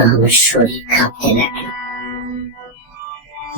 আমার শরীর কাঁপতে লাগলো।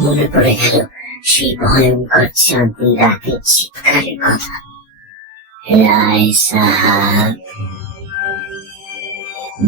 মনে পড়ে গেল সেই ভয়ঙ্কর চাঁদনি রাতের চিৎকারের কথা। রায় সাহাব,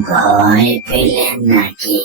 ভয় পেলেন নাকি?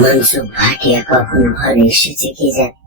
মনসুখ ভাটিয়া কখন ঘরে এসেছে কে জানে?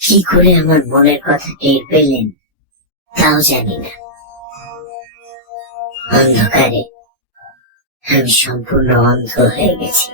কি করে আমার মনের কথা টের পেলেন তাও জানি না। অন্ধকারে আমি সম্পূর্ণ অন্ধ হয়ে গেছি।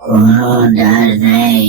কোনো ডার নেই।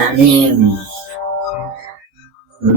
আপনি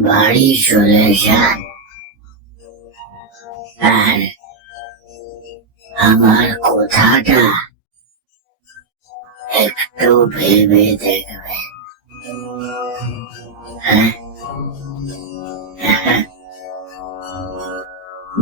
বাড়ি চলে যান আর আমার কথাটা একটু ভেবে দেখবেন।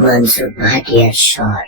মনসুখ ভাটিয়ার স্বর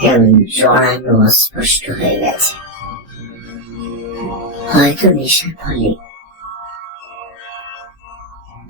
কেমন জড়ানো অস্পষ্ট হয়ে গেছে। হয়তো নেশার ফলে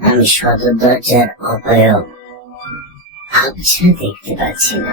আমি সদর দরজার অবয়ব আবছা দেখতে পাচ্ছি না।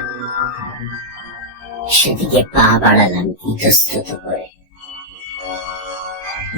সেদিকে পা বাড়ালাম ইতস্তত করে।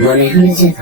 মনে হলো যেন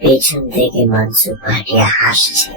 পেছন থেকে মনসুখ ভাটিয়া হাসছে,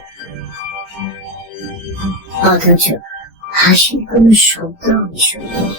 অথচ হাসির কোন শব্দ আমি শুনিনি।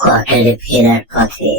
কোয়ার্টারে ফেরার পথে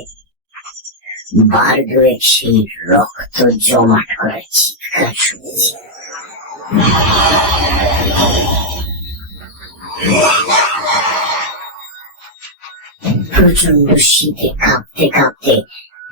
বার দুয়েক সেই রক্ত জমাট করার চিৎকার শুনেছি। প্রচন্ড শীতে কাঁপতে কাঁপতে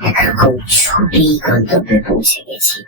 একরকম ছুটি গন্তব্যে পৌঁছে গেছি।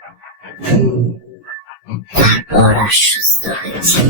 তারপর আশ্বস্ত হয়েছি।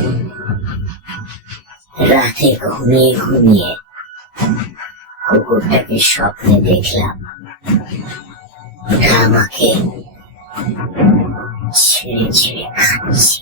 রাতে ঘুমিয়ে ঘুমিয়ে কুকুরটাকে স্বপ্নে দেখলাম আমাকে ছেড়ে ছেড়ে খাচ্ছি।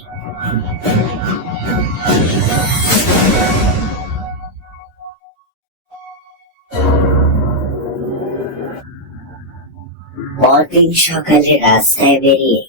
পরদিন সকালে রাস্তায় বেরিয়ে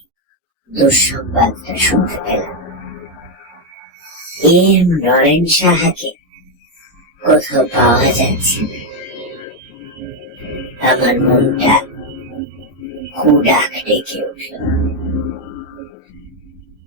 দুঃসংবাদটা শুনতে পেলাম, এম নরেন সাহাকে কোথাও পাওয়া যাচ্ছে না। আমার মনটা কুডাক ডেকে উঠল।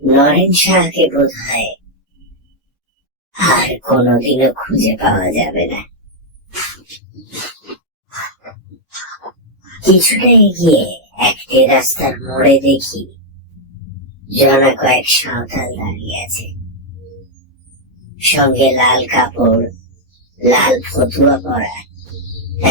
নরেন সাহাকে বোধ হয় আর কোনোদিনও খুঁজে পাওয়া যাবে না। কিছুটা এগিয়ে একটি রাস্তার মোড়ে দেখি জনা কয়েক সাঁওতাল দাঁড়িয়ে আছে, সঙ্গে লাল কাপড়, লাল ফতুয়া পরা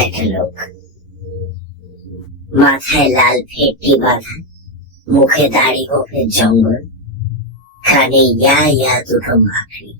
একটা লোক, মাথায় লাল ফেটটি বাঁধা, মুখে দাড়ি গোফের জঙ্গল, কানে ইয়া ইয়া দুটো মাকড়ি,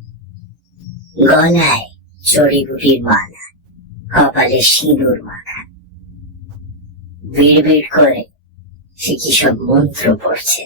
গলায় চড়িগুটির মালা, কপালে সিঁদুর মাখা। বিড় করে সে কি সব মন্ত্র পড়ছে।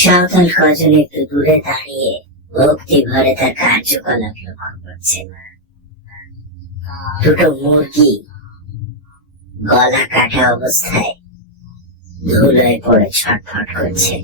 সাঁওতাল কজন একটু দূরে দাঁড়িয়ে ভক্তি ভরে তার কার্যকলাপ লক্ষ্য করছে। দুটো মুরগি গলা কাটা অবস্থায় ধুলোয় পড়ে ছটফট করছে।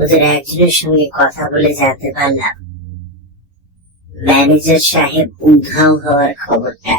ওদের একজনের সঙ্গে কথা বলে জানতে পারলাম ম্যানেজার সাহেব উধাও হওয়ার খবরটা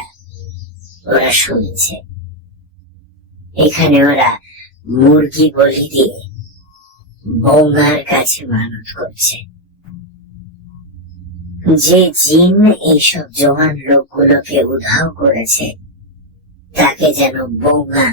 ওরা শুনেছে। এখানে ওরা মুরগি বলি দিয়ে বৌমার কাছে মানত করছে। যে জিন এইসব জওয়ান লোকগুলোকে উধাও করেছে তাকে যেন বৌমা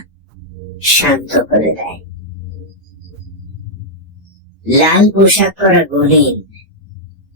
শান্ত করে দেয়। লাল পোশাক পরা গণিন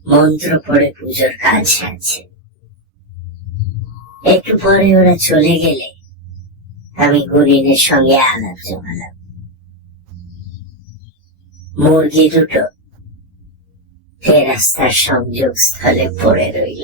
মন্ত্র পড়ে পুজোর কাজ সারছে। একটু পরে ওরা চলে গেলে আমি গণিনের সঙ্গে আলাপ জমালাম। মুরগি দুটো রাস্তার সংযোগ স্থলে পড়ে রইল।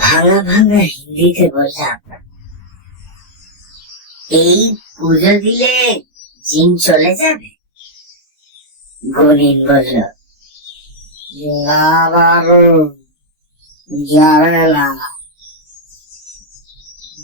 ভাঙা ভাঙা হিন্দিতে বললাম, এই পুজো দিলে জিন চলে যাবে? গণিন বলল, না বাবু, যাবে না।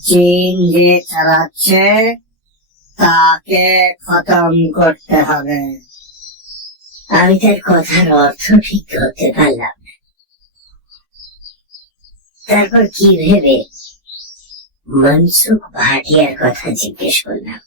জিন যে চালাচ্ছে তাকে খতম করতে হবে। আমি তার কথার অর্থ ঠিক ধরতে পারলাম না। তারপর কি ভেবে মনসুখ ভাটিয়ার কথা জিজ্ঞেস করলাম।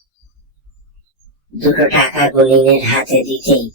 দুটো টাকা গণিনের হাতে দিতেই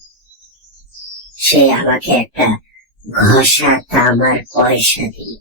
সে আমাকে একটা ঘষা তামার পয়সা দিল,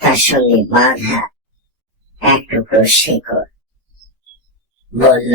তার সঙ্গে বাঁধা এক টুকরো শেকড়। বলল,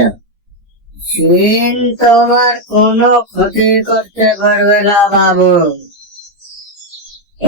জিন তোমার কোনো ক্ষতি করতে পারবে না বাবু।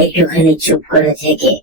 একটুখানি চুপ করে থেকে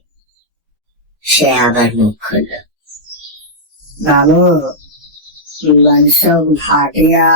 সে আবার মুখ খুলল। বাবু, মনসুখ ভাটিয়া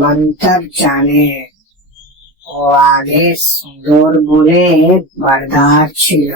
মন্তর জানে। ও আগে সুন্দর বনে বারদার ছিল।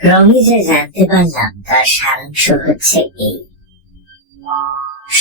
রঙে যে জানতে পারলাম তার সারাংশ হচ্ছে এই: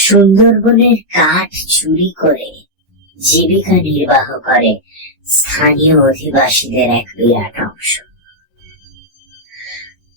সুন্দরবনের কাঠ চুরি করে জীবিকা নির্বাহ করে স্থানীয় অধিবাসীদের এক বিরাট অংশ।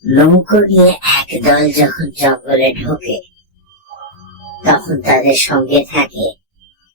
নৌকো নিয়ে একদল যখন জঙ্গলে ঢোকে তখন তাদের সঙ্গে থাকে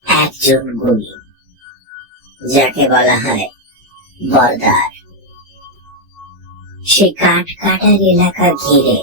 একজন গুণী, যাকে বলা হয় বরদার। সে কাঠ কাটার এলাকা ঘিরে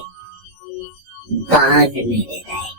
বাঁধ মেরে দেয়,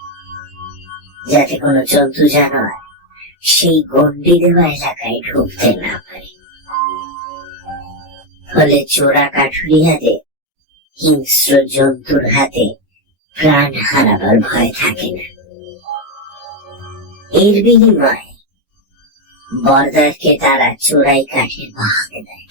যাতে কোনো জন্তু জানোয়ার সেই গন্ডি দেওয়া এলাকায় ঢুকতে না পারে। ফলে চোরা কাঠুরিয়াদের হিংস্র জন্তুর হাতে প্রাণ হারাবার ভয় থাকে না। এর বিনিময়ে বরদারকে তারা চোরাই কাঠের ভাগ দেয়।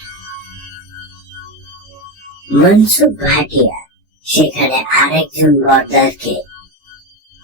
মনসুখ ভাটিয়া সেখানে আরেকজন বরদারকে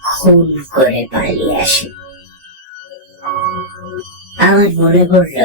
খুন করে পালিয়ে আসে। আমার মনে পড়ল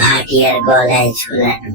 ভাটিয়ার গলায় ঝুলানো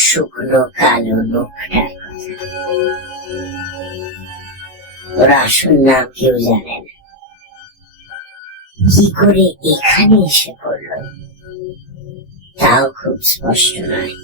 শুকনো কালো নখটার কথা। ওর আসল নাম কেউ জানে না। কি করে এখানে এসে পড়ল তাও খুব স্পষ্ট নয়।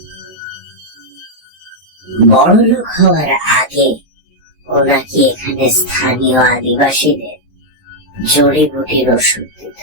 বড়লোক হওয়ার আগে ও নাকি এখানে স্থানীয় আদিবাসীদের জড়িবুটির ওষুধ দিত।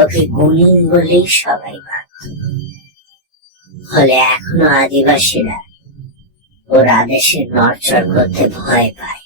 ওকে গুণিন বলেই সবাই ভাবত। ফলে এখনো আদিবাসীরা ওর আদেশে নড়চড় করতে ভয় পায়।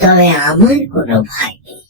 তবে আমার কোনো ভয় নেই।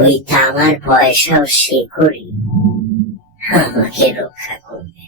ওই তামার পয়সাও সে করি আমাকে রক্ষা করবে।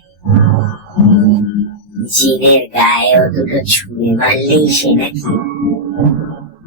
জিনের গায়েও দুটো ছুঁড়ে মারলেই সে নাকি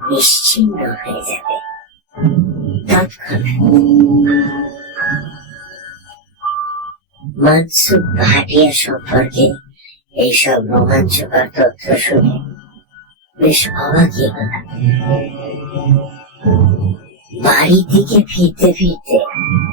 নিশ্চিন্ন হয়ে যাবে তৎক্ষণাৎ। মনসুখ ভাটিয়া সম্পর্কে এইসব রোমাঞ্চকর তথ্য শুনে বেশ অবাকই হলাম। বাড়ির দিকে ফিরতে ফিরতে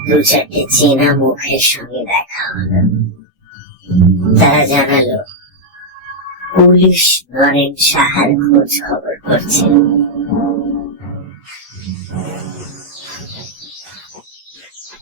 দু চারটে চেনা মুখের সঙ্গে দেখা হলো। তারা জানালো পুলিশ নরেন সাহার খোঁজ খবর করছে।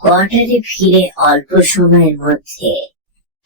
কোয়ার্টারে ফিরে অল্প সময়ের মধ্যে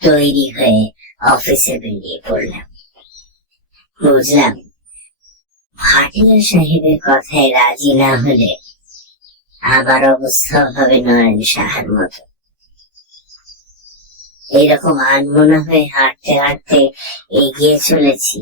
তৈরি হয়ে অফিসে বেরিয়ে পড়লাম। বুঝলাম ভাটিয়া সাহেবের কথায় রাজি না হলে আমার অবস্থা হবে নরেন সাহার মতো। এইরকম আনমনা হয়ে হাঁটতে হাঁটতে এগিয়ে চলেছি,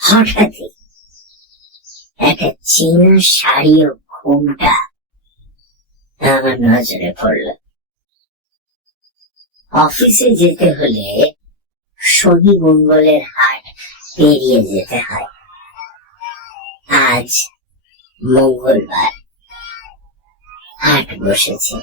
হঠাৎই একটা চীনা শাড়ি ও ঘোমটা আমার নজরে পড়ল। অফিসে যেতে হলে শনি মঙ্গলের হাট পেরিয়ে যেতে হয়। আজ মঙ্গলবার, হাট বসেছে।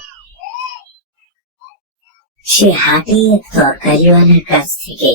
সে হাটে তরকারিওয়ালার কাছ থেকে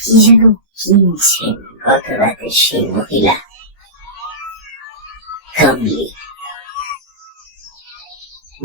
কি যেন কিনছেন গত রাতে সেই মহিলা কমলি।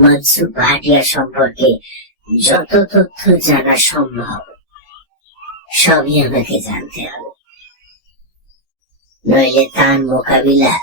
মনসুখ ভাটিয়া সম্পর্কে যত তথ্য জানা সম্ভব সবই আমাকে জানতে হবে, নইলে তার মোকাবিলা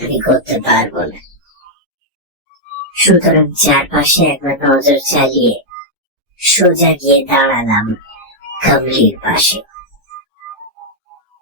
আমি করতে পারবো না। সুতরাং চারপাশে একবার নজর চালিয়ে সোজা গিয়ে দাঁড়ালাম কমলির পাশে।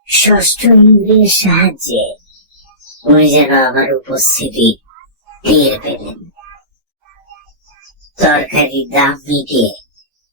ষষ্ঠ ইন্দ্রিয়ের সাহায্যে উনি যেন আমার উপস্থিতি টের পেলেন। তরকারির দাম মিটিয়ে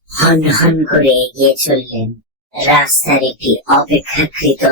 হন হন করে এগিয়ে চললেন রাস্তার একটি অপেক্ষাকৃত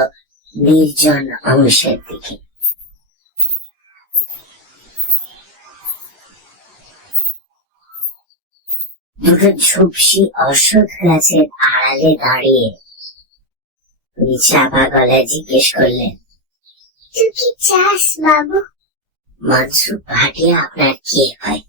নির্জন অংশের দিকে। দুটো ঝুপসি অশ্বত্থ গাছের আড়ালে দাঁড়িয়ে উনি চাপা গলায় জিজ্ঞেস করলেন, তুই কি চাস বাবু? মনসুখ ভাটিয়া আপনার কে হয়?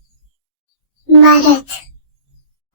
মারাত।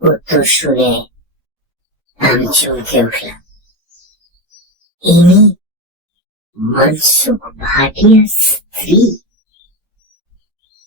উত্তর শুনে আমি চমকে উঠলাম। ইনি মনসুখ ভাটিয়ার স্ত্রী,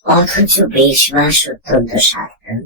অথচ বেশবাস অত্যন্ত সাধারণ।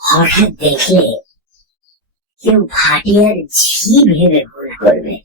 হঠাৎ দেখলে কেউ ভাটিয়ার ঝি ভেবে ভুল করবে।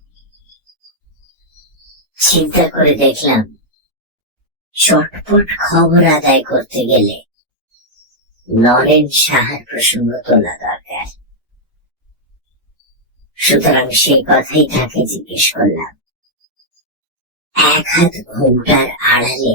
চিন্তা করে দেখলাম চটপট খবর আদায় করতে গেলে নরেন সাহার প্রসঙ্গ তোলা দরকার। সুতরাং সেই কথাই তাকে জিজ্ঞেস করলাম। এক হাত ঘোমটার আড়ালে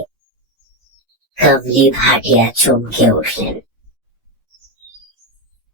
কমলি ভাটিয়া চমকে উঠলেন।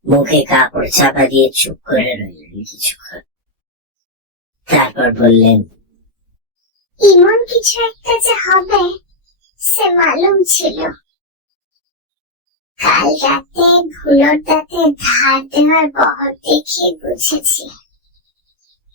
মুখে কাপড় চাপা দিয়ে চুপ করে রইলেন কিছুক্ষণ। তারপর বললেন, এমন কিছু একটা যে হবে সে মালুম ছিল। কাল রাতে ভুলোটাতে ধার দেওয়ার বহর দেখিয়ে বুঝেছি।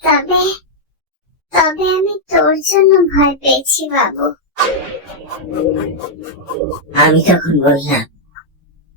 তবে তবে আমি তোর জন্য ভয় পেয়েছি বাবু। আমি তখন বললাম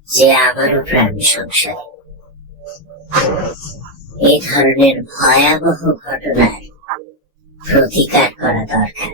যে আমারও প্রাণ সংশয়। এই ধরনের ভয়াবহ ঘটনার প্রতিকার করা দরকার।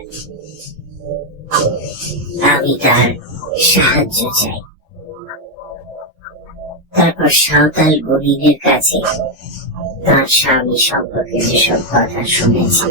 আমি তার সাহায্য চাই। তারপর সাঁওতাল গণিনের কাছে তার স্বামী সম্পর্কে যেসব কথা শুনেছি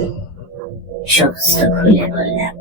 সমস্ত খুলে বললাম।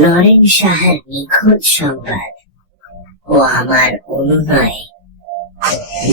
নরেন সাহার নিখোঁজ সংবাদ ও আমার অনুনয়ে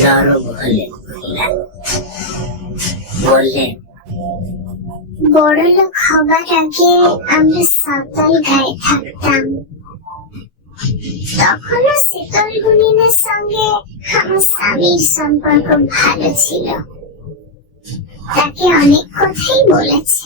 নরম হলেন মহিলা। বললেন, বড়লোক হবার আগে আমরা সাঁওতাল গায়ে থাকতাম। তখনও শীতল গুনিনের সঙ্গে আমার স্বামীর সম্পর্ক ভালো ছিল। তাকে অনেক কথাই বলেছে।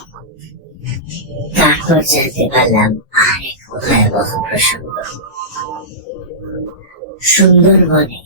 তারপর জানতে পারলাম আরেক ভয়াবহ প্রসঙ্গ। সুন্দরবনে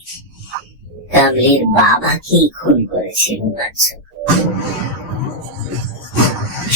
কামলির বাবাকেই খুন করেছে রোমাঞ্চক।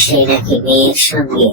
সে নাকি মেয়ের সঙ্গে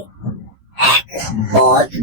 এক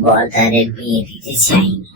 বরদারের বিয়ে দিতে চায়নি।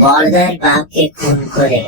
বরদার বাপকে খুন করে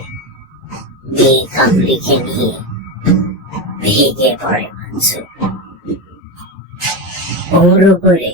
মেয়ে কামলিকে নিয়ে ভেঙে পড়ে মঞ্চক। ওর উপরে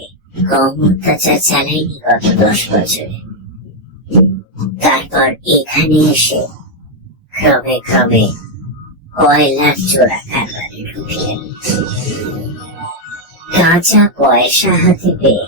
কম অত্যাচার চালায়নি গত 10 বছরে। তারপর এখানে এসে ক্রমে ক্রমে কয়লার চোরা কারবারে ঢুকলেন। কাঁচা পয়সা হাতে পেয়ে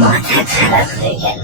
মাথা খারাপ হয়ে গেল।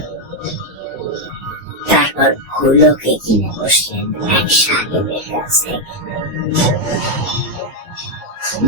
তারপর ফুলকে কিনে বসলেন এক সাহেবের কাছ থেকে।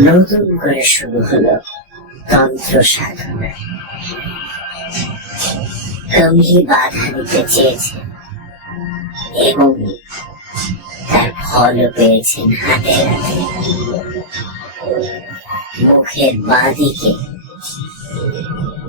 নতুন করে শুরু হলো তন্ত্র সাধনা। কমলি বাধা দিতে চেয়েছেন এবং তার ফলও পেয়েছেন হাতে হাতে। মুখের বাঁদিকে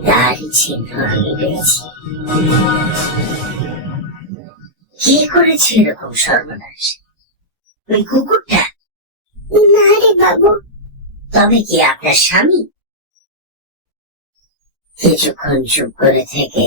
তারই চিহ্ন আমি পেয়েছি। কে করেছে এরকম সর্বনাশ? ওই কুকুরটা? না রে বাবু। তবে কি আপনার স্বামী? কিছুক্ষণ চুপ করে থেকে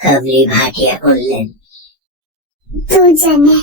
কাবলি ভাটিয়া বললেন, তুই জানে।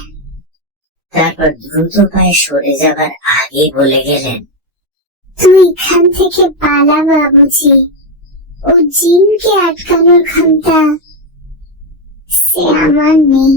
তারপর দ্রুত পায়ে সরে যাবার আগে বলে গেলেন, তুই এখান থেকে পালা বাবুজি। ও জিনকে আটকানোর ক্ষমতা সে আমার নেই।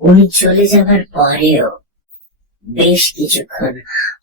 উনি চলে যাবার পরেও বেশ কিছুক্ষণ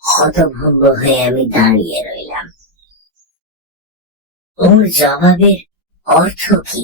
হতভম্ব হয়ে আমি দাঁড়িয়ে রইলাম। ওর জবাবের অর্থ কি?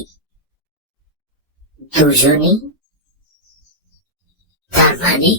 দুজনেই? তার মানে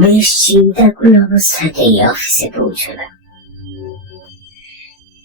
বেশ চিন্তাকুল অবস্থাতেই অফিসে পৌঁছলাম।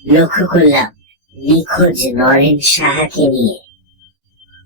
লক্ষ্য করলাম নিখোঁজ নরেন সাহাকে নিয়ে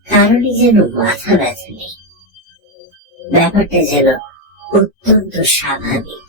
কারণে যেন মাথা ব্যথা নেই। ব্যাপারটা যেন অত্যন্ত স্বাভাবিক।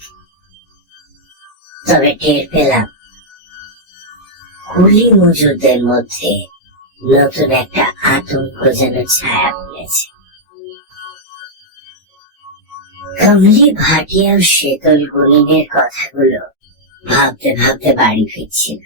তবে টের পেলাম কুলি মজুরদের মধ্যে নতুন একটা আতঙ্ক যেন ছায়া ফেলেছে। কমলি ভাটিয়া ও শীতল গুলিনের কথাগুলো ভাবতে ভাবতে বাড়ি ফিরছিল।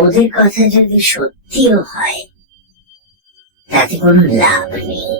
ওদের কথা যদি সত্যিও হয় তাতে কোনো লাভ নেই।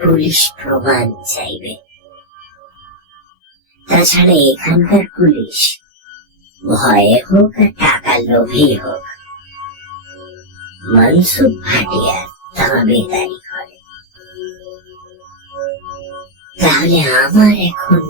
পুলিশ প্রমাণ চাইবে। তাছাড়া এখানকার পুলিশ ভয়ে হোক আর টাকার লোভেই হোক মনসুখ ভাটিয়া দাবিদারি করে। তাহলে আমার এখন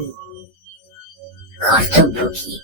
কর্তব্য কি?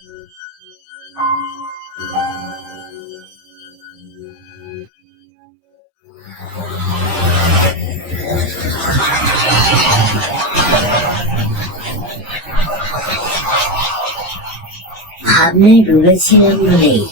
ভাবনায় ডুবেছিলাম বলেই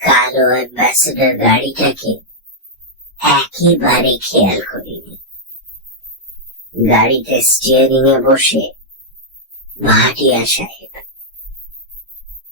কালো অ্যাম্বাসেডর গাড়িটাকে একেবারে খেয়াল করিনি। গাড়িতে স্টিয়ারিং এ বসে ভাটিয়া সাহেব,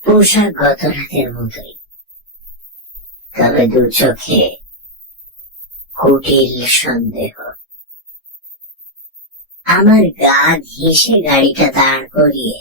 পোশাক গত রাতের মতোই, তবে দু চোখে কুটিল সন্দেহ। আমার গা ঘেঁষে গাড়িটা দাঁড় করিয়ে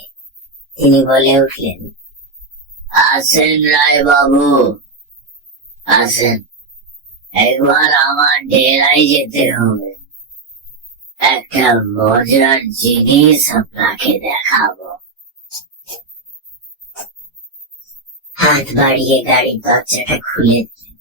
তিনি বলে উঠলেন, আসেন রায় বাবু, আসেন। একবার আমার ডেরায় যেতে হবে। একটা মজার জিনিস আপনাকে দেখাবো। হাত বাড়িয়ে গাড়ির দরজাটা খুলে দিলেন।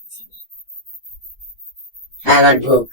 আমার বুক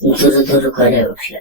দুরু দুরু করে উঠল।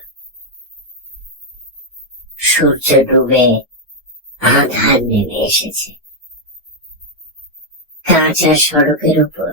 সূর্য ডুবে আঁধার নেমে এসেছে। কাঁচা সড়কের উপর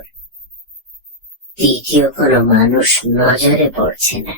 দ্বিতীয় কোনো মানুষ নজরে পড়ছে না।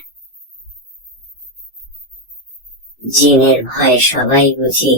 জিনের ভয়ে সবাই বুঝি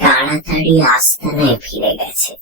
তাড়াতাড়ি আস্তানায় ফিরে গেছে।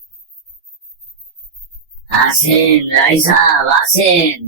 আসেন রাইসা, আসেন,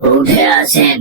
উঠে আসেন,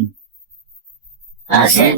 আসেন।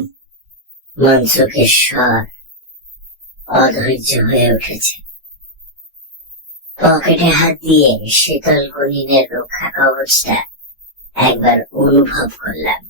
মনসুখের স্বর অধৈর্য হয়ে উঠেছে। পকেটে হাত দিয়ে শীতল কুনিনের রক্ষা কবচটা একবার অনুভব করলাম,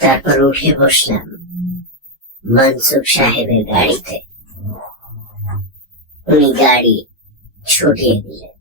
তারপর উঠে বসলাম মনসুখ সাহেবের গাড়িতে। উনি গাড়ি ছুটিয়ে দিলেন।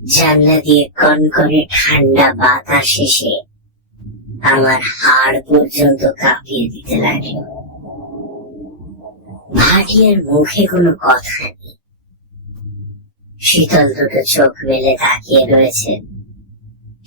জানলা দিয়ে কনকনে ঠান্ডা বাতাস এসে আমার হাড় পর্যন্ত কাঁপিয়ে দিতে লাগলো। ভাটিয়ার মুখে কোনো কথা নেই, শীতল দুটো চোখ মেলে তাকিয়ে রয়েছে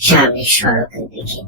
সামনের সড়কের দিকে।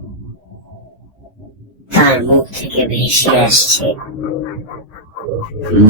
তার মুখ থেকে ভেসে আসছে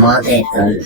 মদের গন্ধ।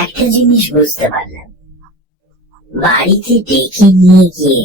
একটা জিনিস বুঝতে পারলাম, বাড়িতে ডেকে নিয়ে গিয়ে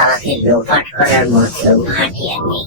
আমাকে লোপাট করার মতো ভাটিয়া নেই,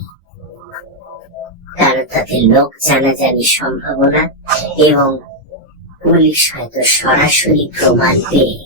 কারণ তাতে লোক জানাজানি সম্ভাবনা এবং পুলিশ হয়তো সরাসরি প্রমাণ পেয়ে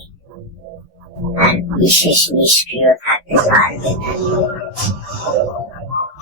আর বিশেষ নিষ্ক্রিয় থাকতে পারবে না।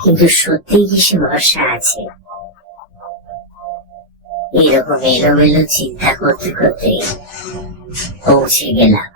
কিন্তু সত্যি কি সে ভরসা আছে? এরকম এলোমেলো চিন্তা করতে করতে পৌঁছে গেলাম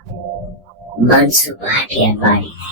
মনসুখ ভাটিয়ার বাড়িতে।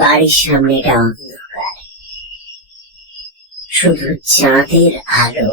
বাড়ির সামনেটা অন্ধকার, শুধু চাঁদের আলো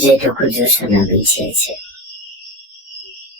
যেটুকু জোছনা বিছিয়েছে।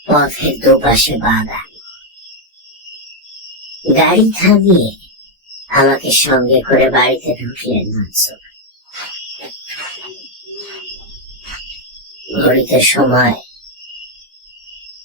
পথের দুপাশে বাগান। গাড়ি থামিয়ে আমাকে সঙ্গে করে বাড়িতে ঢুকলেন মনসুখ। ঘড়িতে সময়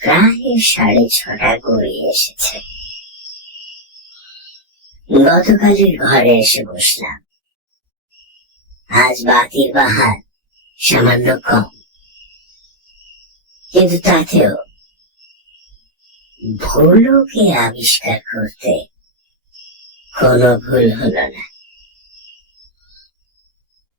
প্রায় 6:30 গড়িয়ে এসেছে। গতকালের ঘরে এসে বসলাম। আজ বাতির বাহার সামান্য কম, কিন্তু তাতেও ভুলকে আবিষ্কার করতে কোনো ভুল হলো না।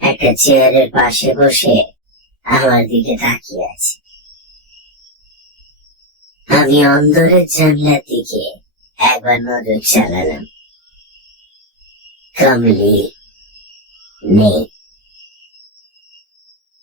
একটা চেয়ারের পাশে বসে আমার দিকে তাকিয়ে আছে। আমি অন্দরের জানলার দিকে একবার নজর চালালাম। কমলি নেই।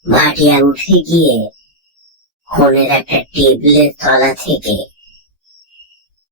ভাটিয়া উঠে গিয়ে কোণের একটা টেবিলের তলা থেকে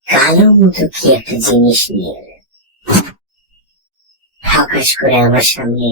কালো মতো কি একটা জিনিস নিয়ে এলেন। ফকাস করে আমার সামনে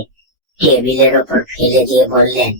টেবিলের ওপর ফেলে দিয়ে বললেন,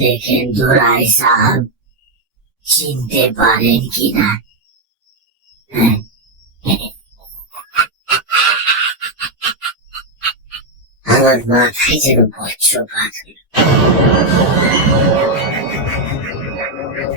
দেখেন তো রায় সাহেব, চিনতে পারেন কিনা? আমার মাথায় যেন বজ্রপাত হল।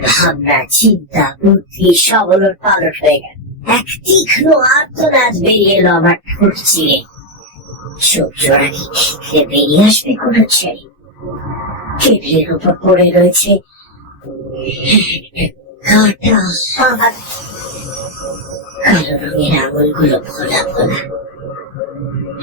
ভাবনা, চিন্তা, বুদ্ধি সব ওলট পালট হয়ে গেল। এক তীক্ষ্ণ আর্তনাদ বেরিয়ে এলো আমার ঠোঁট চিরে। চোখ জোড়া কি ঠিকরে বেরিয়ে আসবে কোনো ছেড়ে। টেবিলের উপর পড়ে রয়েছে কাটা হাত। কালো রঙের আঙুলগুলো ফোলা ফোলা,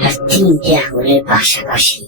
আর 3টে আঙুলের পাশাপাশি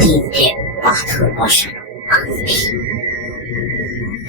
3টে পাথর বসানো আঙুলি।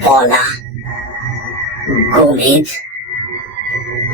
পলা, গোমেদ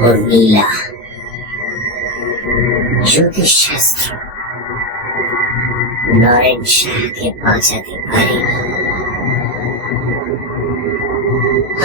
ও নীলা। জ্যোতিষশাস্ত্র নরেন শাহকে বাঁচাতে পারেনি।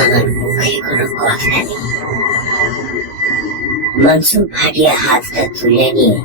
আমার মুখে কোনো কথা নেই। মনসুখ ভাটিয়া হাতটা তুলে নিয়ে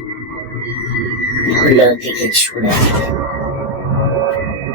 ভুলোর দিকে ছুড়ে দিল।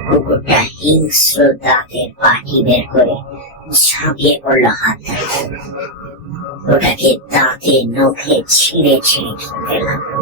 কুকুরটা হিংস্র দাঁতের পাটি বের করে ঝাঁপিয়ে পড়লো হাত ধরে। ওটাকে দাঁতে নখে ছিঁড়ে ছিঁড়ে খেতে লাগলো।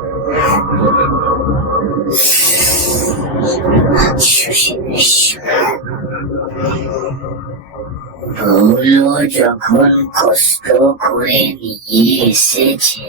ভুলো যখন কষ্ট করে নিয়ে এসেছে,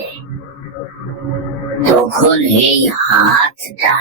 তখন এই হাতটা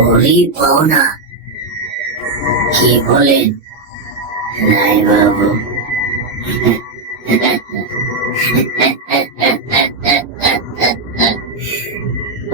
ওরই পাওনা। কি বলেন রায়বাবু?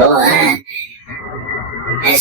ও হ্যাঁ,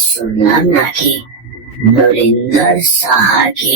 শুনলাম নাকি নরেন্দ্র সাহাকে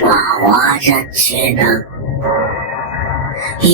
পাওয়া যাচ্ছে না।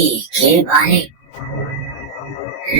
একেবারে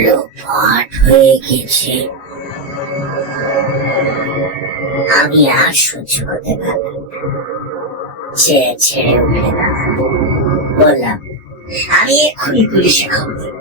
লোপাট হয়ে গেছে। আমি আর সহ্য করতে পারলাম না, ছেড়ে উঠে বললাম, আমি এক্ষুনি পুলিশে খবর দেব।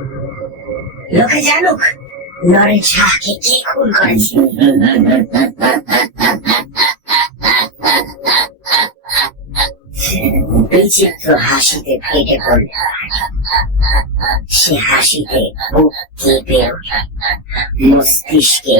লোকে জানুক নরেন শাহকে কে খুন করেছে। বিচিত্র হাসিতে ফেটে পড়ল। সে হাসিতে বুক কেঁপে ওঠে, মস্তিষ্কে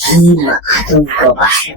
হিম আতঙ্ক বাসে।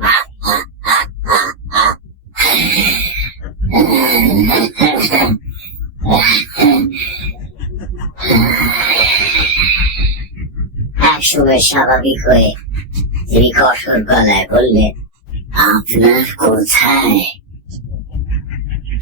একসময় স্বাভাবিক হয়ে তিনি কঠোর গলায় বললেন, আপনার কোথায়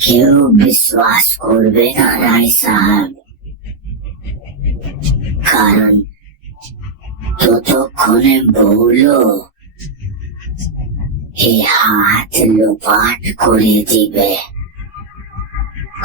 কেউ বিশ্বাস করবে না রায় সাহেব, কারণ ততক্ষণে বউলো এই হাত লোপাট করে দিবে।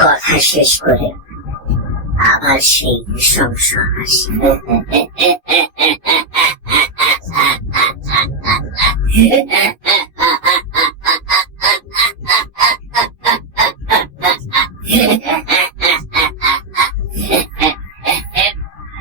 কথা শেষ করে আবার সেই নৃশংস হাসি।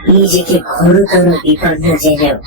নিজেকে ঘোরতর বিপন্ন জেনেও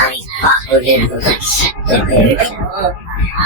আমি পাগলের মতো ক্ষিপ্ত হয়ে উঠলাম।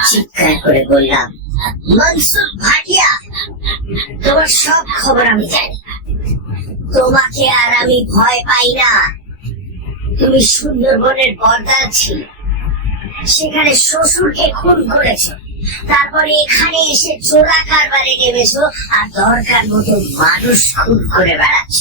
চিৎকার করে বললাম, মনসুর ভাটিয়া, তোমার সব খবর আমি জানি। তোমাকে আর আমি ভয় পাই না। তুমি সুন্দরবনের বর্দার ছিল, সেখানে শ্বশুরকে খুন করেছ, তারপরে এখানে এসে চোরা কারবারে নেমেছ, আর দরকার মতো মানুষ খুন করে বেড়াচ্ছ।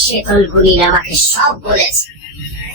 শেতলপুরীর আমাকে সব বলেছে,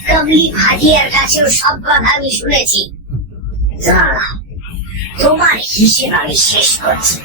কমলি ভাটিয়ার কাছেও সব কথা আমি শুনেছি। তোমার হিসেব আমি শেষ করছি।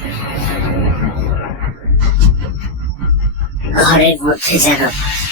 ঘরের মধ্যে যেন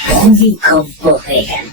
ভূমিকম্প হয়ে গেল,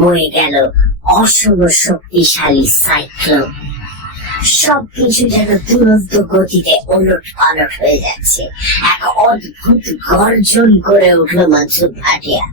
বয়ে গেল অসম শক্তিশালী সাইক্লোন। সবকিছু যেন দুরন্ত গতিতে ওলট পালট হয়ে যাচ্ছে। এক অদ্ভুত গর্জন করে উঠল মনসুর ভাটিয়া।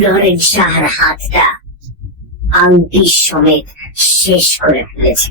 নরেন শাহর হাতটা আংটি সমেত শেষ করে ফেলেছে।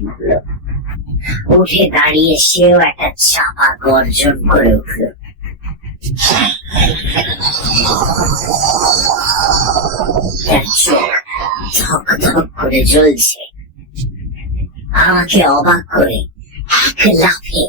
উঠে দাঁড়িয়ে সেও একটা চাপা গর্জন করে উঠল। চোখ ধক ধক করে জ্বলছে। আমাকে অবাক করে এক লাফে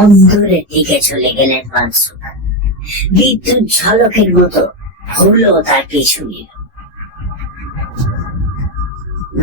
অন্দরের দিকে চলে গেলেন মনসুর। বিদ্যুৎ ঝলকের মতো হলো তার পিছু নিল।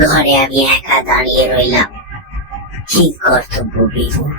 ঘরে আমি একা দাঁড়িয়ে রইলাম, কি কর্তব্য বিমূঢ়।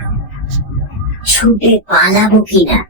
ছুটে পালাবো কিনা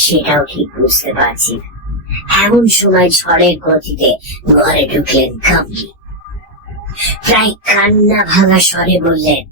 সেটাও ঠিক বুঝতে পারছি না। এমন সময় ঝড়ের গতিতে ঘরে ঢুকলেন কামলি। প্রায় কান্না ভাঙা স্বরে বললেন,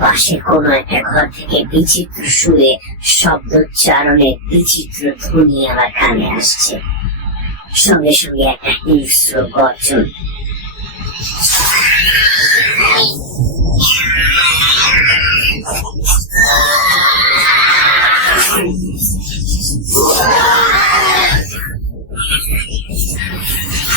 পাশে কোনো একটা ঘর থেকে বিচিত্র সুরে শব্দোচ্চারণের বিচিত্র ধ্বনি আমার কানে আসছে। সঙ্গে সঙ্গে একটা হিংস্র গর্জন।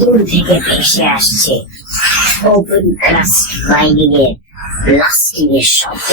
দূর থেকে ভেসে আসছে ওপেন ক্রাস্ট মাইনিং এর ব্লাস্টিং এর শব্দ।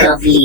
কাবলি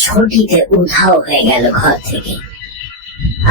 ছুটিতে উধাও হয়ে গেল ঘর থেকে।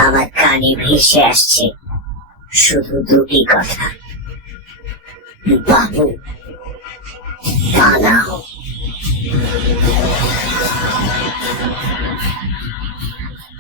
আমার কানে ভেসে আসছে শুধু দুটি কথা, বাবু পালাও।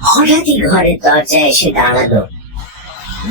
হঠাৎই ঘরের দরজায় এসে দাঁড়ালো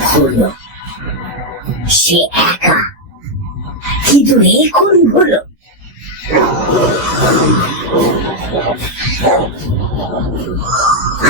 ভুলো। সে একা, কিন্তু এ কোন ভুলো?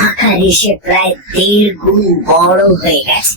আকারে সে প্রায় 1.5 গুণ বড় হয়ে গেছে।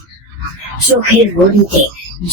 চোখের মনিতে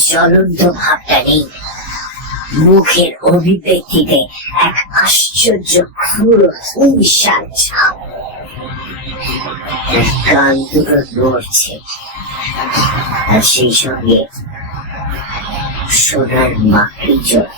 জ্বলন্ত ভাবটা নেই, মুখের অভিব্যক্তিতে এক আশ্চর্য ক্রূর হিংসার ছাপ। কান দুটো নড়ছে, আর সেই সঙ্গে সোনার মাকড়ি চোখ।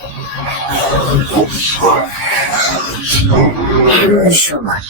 এমন সময়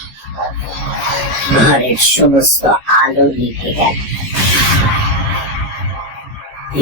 ঘরের সমস্ত আলো নিভে গেল।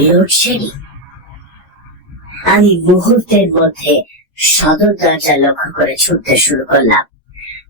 লোডশেডিং। আমি মুহূর্তের মধ্যে সদর দরজা লক্ষ্য করে ছুটতে শুরু করলাম।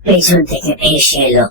পেছন থেকে ভেসে এলো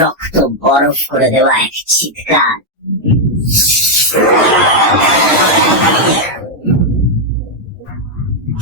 রক্ত বরফ করে দেওয়া এক চিৎকার।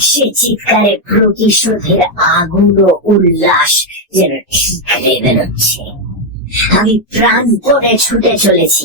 সে চিৎকারে প্রতিশোধের আগুন ও উল্লাস যেন ঠিকরে বেরোচ্ছে। আমি প্রাণপণে ছুটে চলেছি।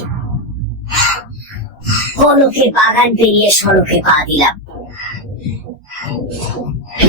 পলকে বাগান পেরিয়ে সড়কে পা দিলাম।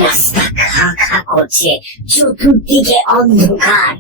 রাস্তা খা খা করছে, চতুর্দিকে অন্ধকার,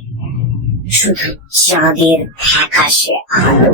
শুধু চাঁদের ফ্যাকাশে আলো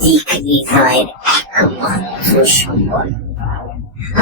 দিক নির্ণয়ের একমাত্র সম্বল।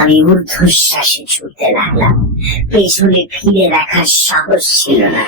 আমি ঊর্ধ্বশ্বাসে ছুটতে লাগলাম। পেছনে ফিরে রাখার সাহস ছিল না।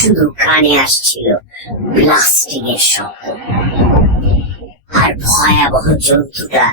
শুধু কানে আসছিল ব্লাস্টিং এর শব্দ, আর ভয়াবহ জন্তুটা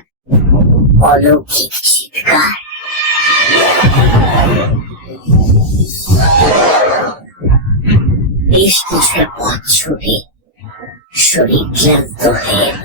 অলৌকিক চিৎকার। বেশ কিছুটা পথ ছুটে শরীর ক্লান্ত হয়ে এল।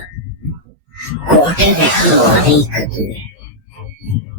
কোয়ার্টার এখনো অনেক দূরে।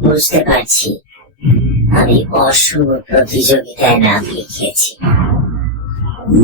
বুঝতে পারছি আমি অশুভ প্রতিযোগিতায় নাম লিখিয়েছি।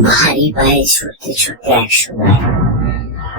ভারী পায়ে ছুটতে ছুটতে এক সময়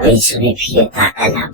পেছনে ফিরে তাকালাম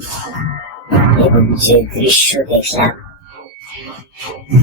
এবং যে দৃশ্য দেখলাম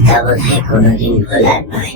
তা বোধহয় কোনোদিন ভোলার নয়।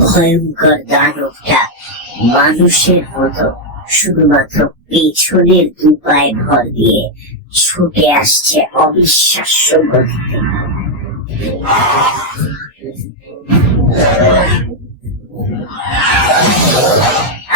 ভয়ঙ্কর দানবটা মানুষের মতো শুধুমাত্র পেছনের দুপায়ে ভর দিয়ে ছুটে আসছে অবিশ্বাস্য গতিতে।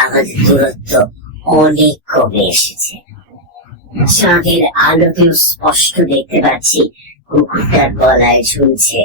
আমাদের দূরত্ব অনেক কমে এসেছে। চাঁদের আলোতেও স্পষ্ট দেখতে পাচ্ছি কুকুরটার গলায় ঝুলছে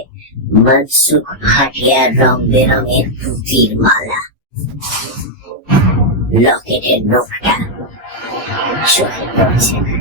মনসুখ ভাটিয়ার রং বেরঙের পুঁতির মালা। লকেটের নখটা চোখে পড়ছে না।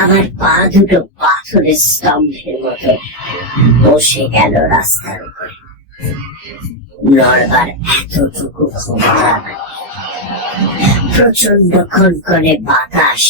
আমার পা দুটো পাথরের স্তম্ভের মতো বসে গেল রাস্তার উপরে। নড়বার এতটুকু ক্ষমতা নাই। প্রচন্ড কনকনে বাতাস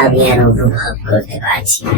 আমি আর অনুভব করতে পারছি না।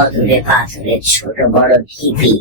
অদূরে পাথরের ছোট বড় ঢিপি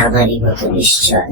আমারই মতো নিশ্চয়।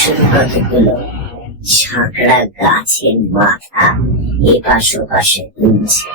শুধু কতগুলো ঝাঁকড়া গাছের মাথা এপাশ ওপাশে দুলছে।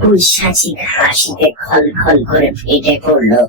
পৈশাচিক হাসিতে খল খল করে ফেটে পড়লো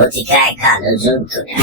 অতিকায় কালো জন্তুটা।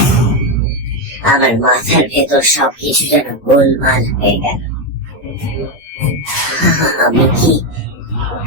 আমার মাথার ভেতর সবকিছু যেন গোলমাল হয়ে গেল। আমি কি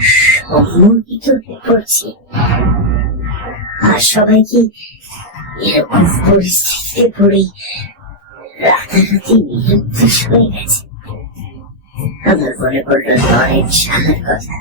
সম্মোহিত হয়ে পড়ছি? আর সবাই কি এরকম পরিস্থিতিতে পড়েই রাতারাতি নিরুদ্দেশ হয়ে গেছে? আমার মনে পড়ল নরেন সাহার কথা,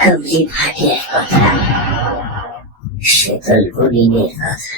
কামলি ভাটিয়ার কথা, শীতল হরিণের কথা।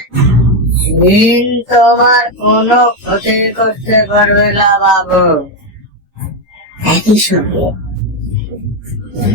জিন তোমার কোনো ক্ষতি করতে পারবে না বাবু। একই সঙ্গে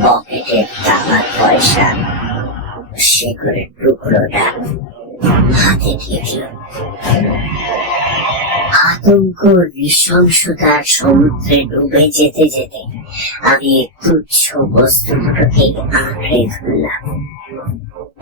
পকেটের টাকার পয়সা শেকড়ের টুকরোটা হাতে ঠেকল। আতঙ্ক নৃশংসতার সমুদ্রে ডুবে যেতে যেতে আমি তুচ্ছ বস্তুগুলোকে আঁকড়ে ধরলাম।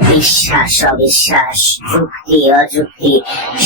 বিশ্বাস অবিশ্বাস, যুক্তি অযুক্তি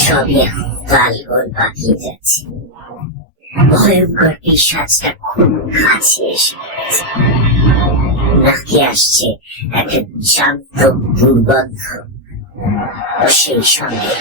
সবই এখন তালগোল পাকিয়ে যাচ্ছে। ভয়ঙ্কর পিশাচটা খুব কাছে এসে পড়েছে। নাকে আসছে একটা শান্ত দুর্গন্ধ, ও সেই সঙ্গে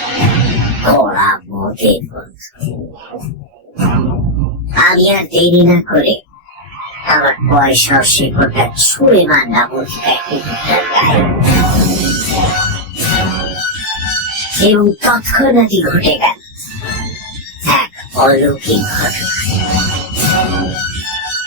কড়া মদের গন্ধ। আমি আর দেরি না করে আমার পয়সা শিকড়টা ছুঁড়ে মারলাম অধিকার গায়ে, এবং তৎক্ষণাৎই ঘটে গেল এক অলৌকিক ঘটনা।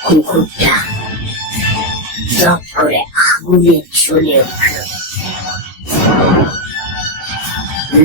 কুকুরটা দপ করে আগুনে জ্বলে উঠল।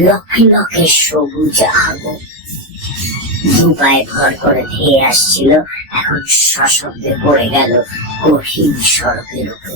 লক্ষে লক্ষে সবুজ আগুন দু পায়ে ভর করে ধেয়ে আসছিল, এখন সশব্দে পড়ে গেল কঠিন সড়কের উপর।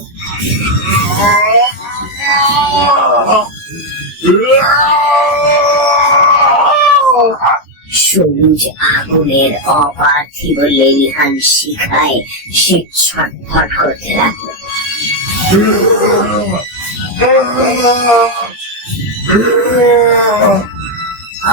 সবুজ আগুনের অপার্থিব লেলিহান শিখায় সে ছটফট করতে লাগলো।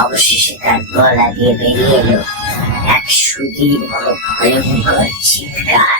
অবশেষে তার গলা দিয়ে বেরিয়ে এলো এক সুদীর্ঘ ভয়ঙ্কর চিৎকার।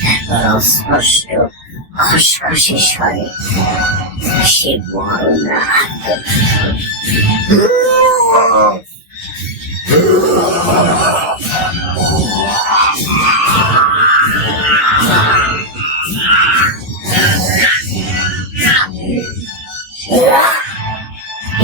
তারপর অস্পষ্ট খসখসে স্বরে সে মরণ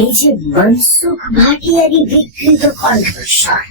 এই যে মনসুখ ভাটিয়ারই বিকৃত কণ্ঠস্বর।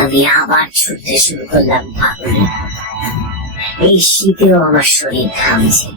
আমি আবার ছুটতে শুরু করলাম পাগলে। এই শীতেও আমার শরীর ঘামছে।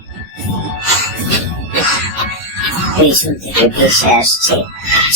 পেছন থেকে ভেসে আসছে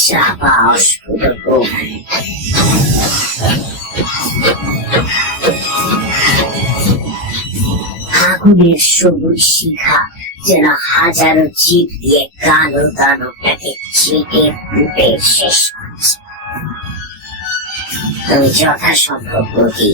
চাপা অস্ফুট বুক। আগুনের সবুজ শিখা যেন হাজারো জীব দিয়ে কালো দানবটাকে চেটে ফুটে শেষ করছে। আমি যথাসম্ভব গতি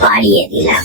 বাড়িয়ে দিলাম।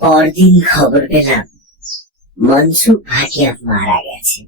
পরদিন খবর পেলাম মনসুখ ভাটিয়া মারা গেছে,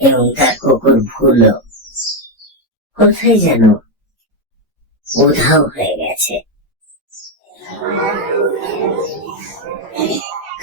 এবং তার কুকুর ভুলো কোথায় যেন উধাও হয়ে গেছে।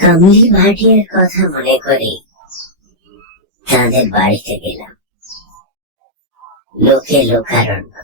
কামলি ভাটিয়ার কথা মনে করি তাদের বাড়িতে গেলাম। লোকে লোকারণ্য,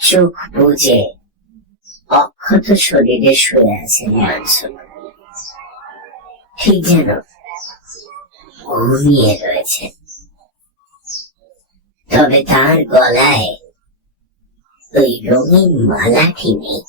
চোখ বুজে অক্ষত শরীরে শুয়ে আছেন মনসুখ, ঠিক যেন ঘুমিয়ে রয়েছেন। তবে তার গলায় ওই রঙিন মালাটি নেই।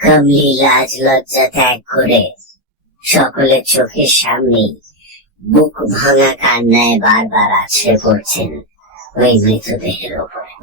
কামলি লাজ লজ্জা ত্যাগ করে সকলের চোখের সামনে বুক ভাঙা কান্নায় বারবার আছড়ে পড়ছেন ওই মৃতদেহের ওপরে।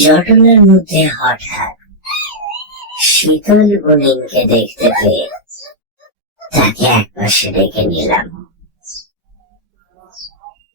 জটলার মধ্যে হঠাৎ শীতল বনিনকে দেখতে পেয়ে তাকে একপাশে ডেকে নিলাম।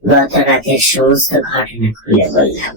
গত রাতের সমস্ত ঘটনা খুলে বললাম।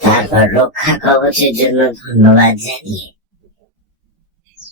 তারপর রক্ষা কবচের জন্য ধন্যবাদ জানিয়ে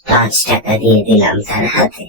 5 টাকা দিয়ে দিলাম তার হাতে।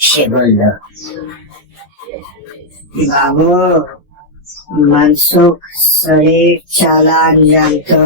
সে বলল, বাবু, মনসুখ শরীর চালান জানতো,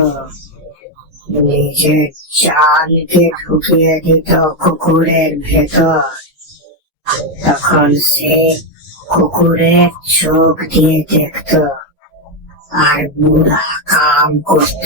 নিজের জানকে ঢুকিয়ে দিত কুকুরের ভেতর। তখন সে কুকুরের চোখ দিয়ে দেখত আর বুড়া কাম করত।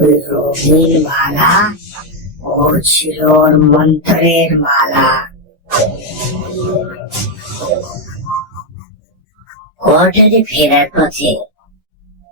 ওই রঙিন মালা ও ছিল ওর মন্ত্রের মালা। কোয়ার্টারে ফেরার পথে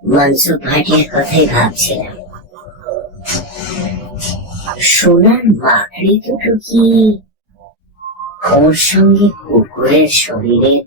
মনসুখ ভাটিয়ার কথাই ভাবছিলাম। সোনার মাকড়ি দুটো কি ওর সঙ্গে কুকুরের শরীরের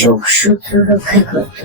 যোগসূত্র রক্ষা করত?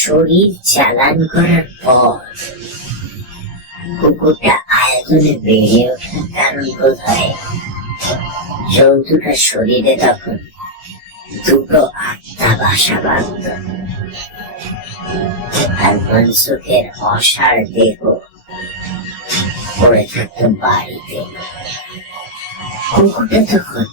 শরীর চালান করার পর কুকুরটা আয়তনে বেড়ে ওঠার কারণ বোধ হয় জন্তুটার শরীরে তখন দুটো আত্মা বাসা বাঁধত, আর মনসুখের অসাড় দেহ পড়ে থাকতো বাড়িতে। কুকুরটা তখন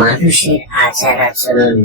মানুষের আচার আচরণ,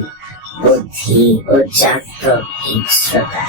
বুদ্ধি ও জাত হিংস্রতা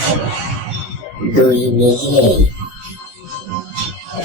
দুই মিলিয়েই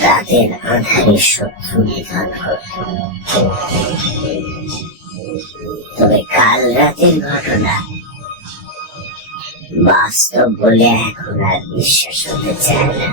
রাতের আধারে শত্রু নিধন করত। তবে কাল রাতের ঘটনা বাস্তব বলে এখন আর বিশ্বাস হতে চায় না।